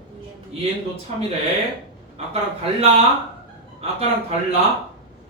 2n도 참이래. 아까랑 달라.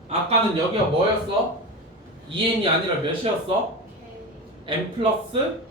아까는 여기가 뭐였어? 2n이 아니라 몇이었어? n 플러스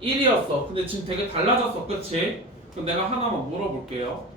1이었어. 근데 지금 되게 달라졌어. 그치? 그럼 내가 하나만 물어볼게요.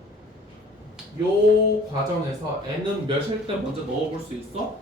요 과정에서 n은 몇일 때 먼저 넣어볼 수 있어?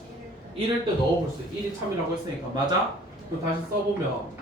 1일 때 넣어볼 수 있어. 1이 참이라고 했으니까. 맞아? 그럼 다시 써보면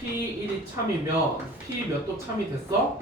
p1이 참이면 p 몇 도 참이 됐어?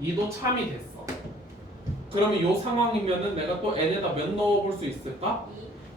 2도 참이 됐어. 그러면 요 상황이면은 내가 또 n에다 몇 넣어볼 수 있을까?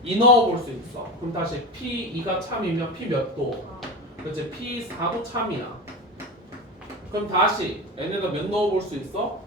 2 넣어볼 수 있어. 그럼 다시 p2가 참이면 p 몇 도? 그렇지. p4도 참이야. 그럼 다시 n에다 몇 넣어볼 수 있어?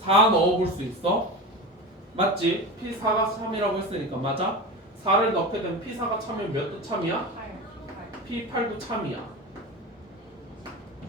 4 넣어볼 수 있어? 맞지? p4가 참이라고 했으니까. 맞아? 4를 넣게 되면 p4가 참이면 몇 도 참이야? p8도 참이야.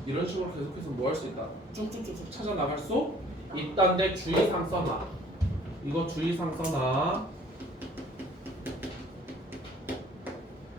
이런 식으로 계속해서 뭐 할 수 있다? 쭉쭉쭉쭉 찾아 나갈 수 있다는데 주의사항 써놔. 이거 주의사항 써놔.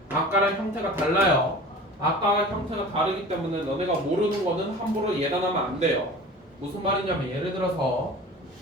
아까랑 형태가 달라요. 아까와 형태가 다르기 때문에 너네가 모르는 거는 함부로 예단하면 안 돼요. 무슨 말이냐면 예를 들어서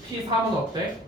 P3은 어때?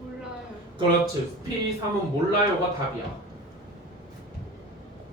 몰라요. 그렇지. P3은 몰라요가 답이야.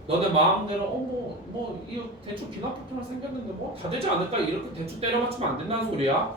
너네 마음대로 뭐 이거 대충 기나파트만 생겼는데 뭐 다 되지 않을까? 이렇게 대충 때려 맞추면 안 된다는 소리야.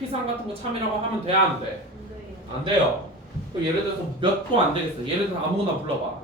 P3 같은 거 참이라고 하면 돼, 안 돼? 안 돼요. 안 돼요. 그럼 예를 들어서 몇 도 안 되겠어. 예를 들어서 아무거나 불러봐.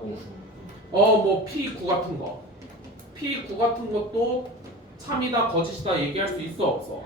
뭐 P9 같은 거. P9 같은 것도 참이다 거짓이다 얘기할 수 있어 없어?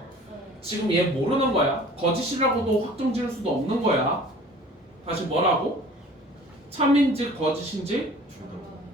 지금 얘 모르는 거야. 거짓이라고도 확정 지을 수도 없는 거야. 다시 뭐라고? 참인지 거짓인지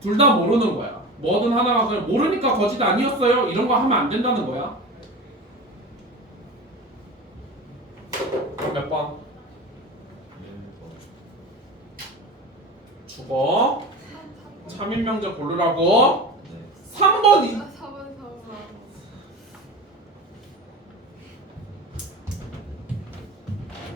둘 다 모르는 거야. 뭐든 하나가 그냥 모르니까 거짓 아니었어요. 이런 거 하면 안 된다는 거야. 몇 번? 죽어. 참인 명제 고르라고. 3번 이 4번.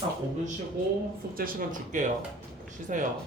딱 5분 쉬고 숙제 시간 줄게요. 쉬세요.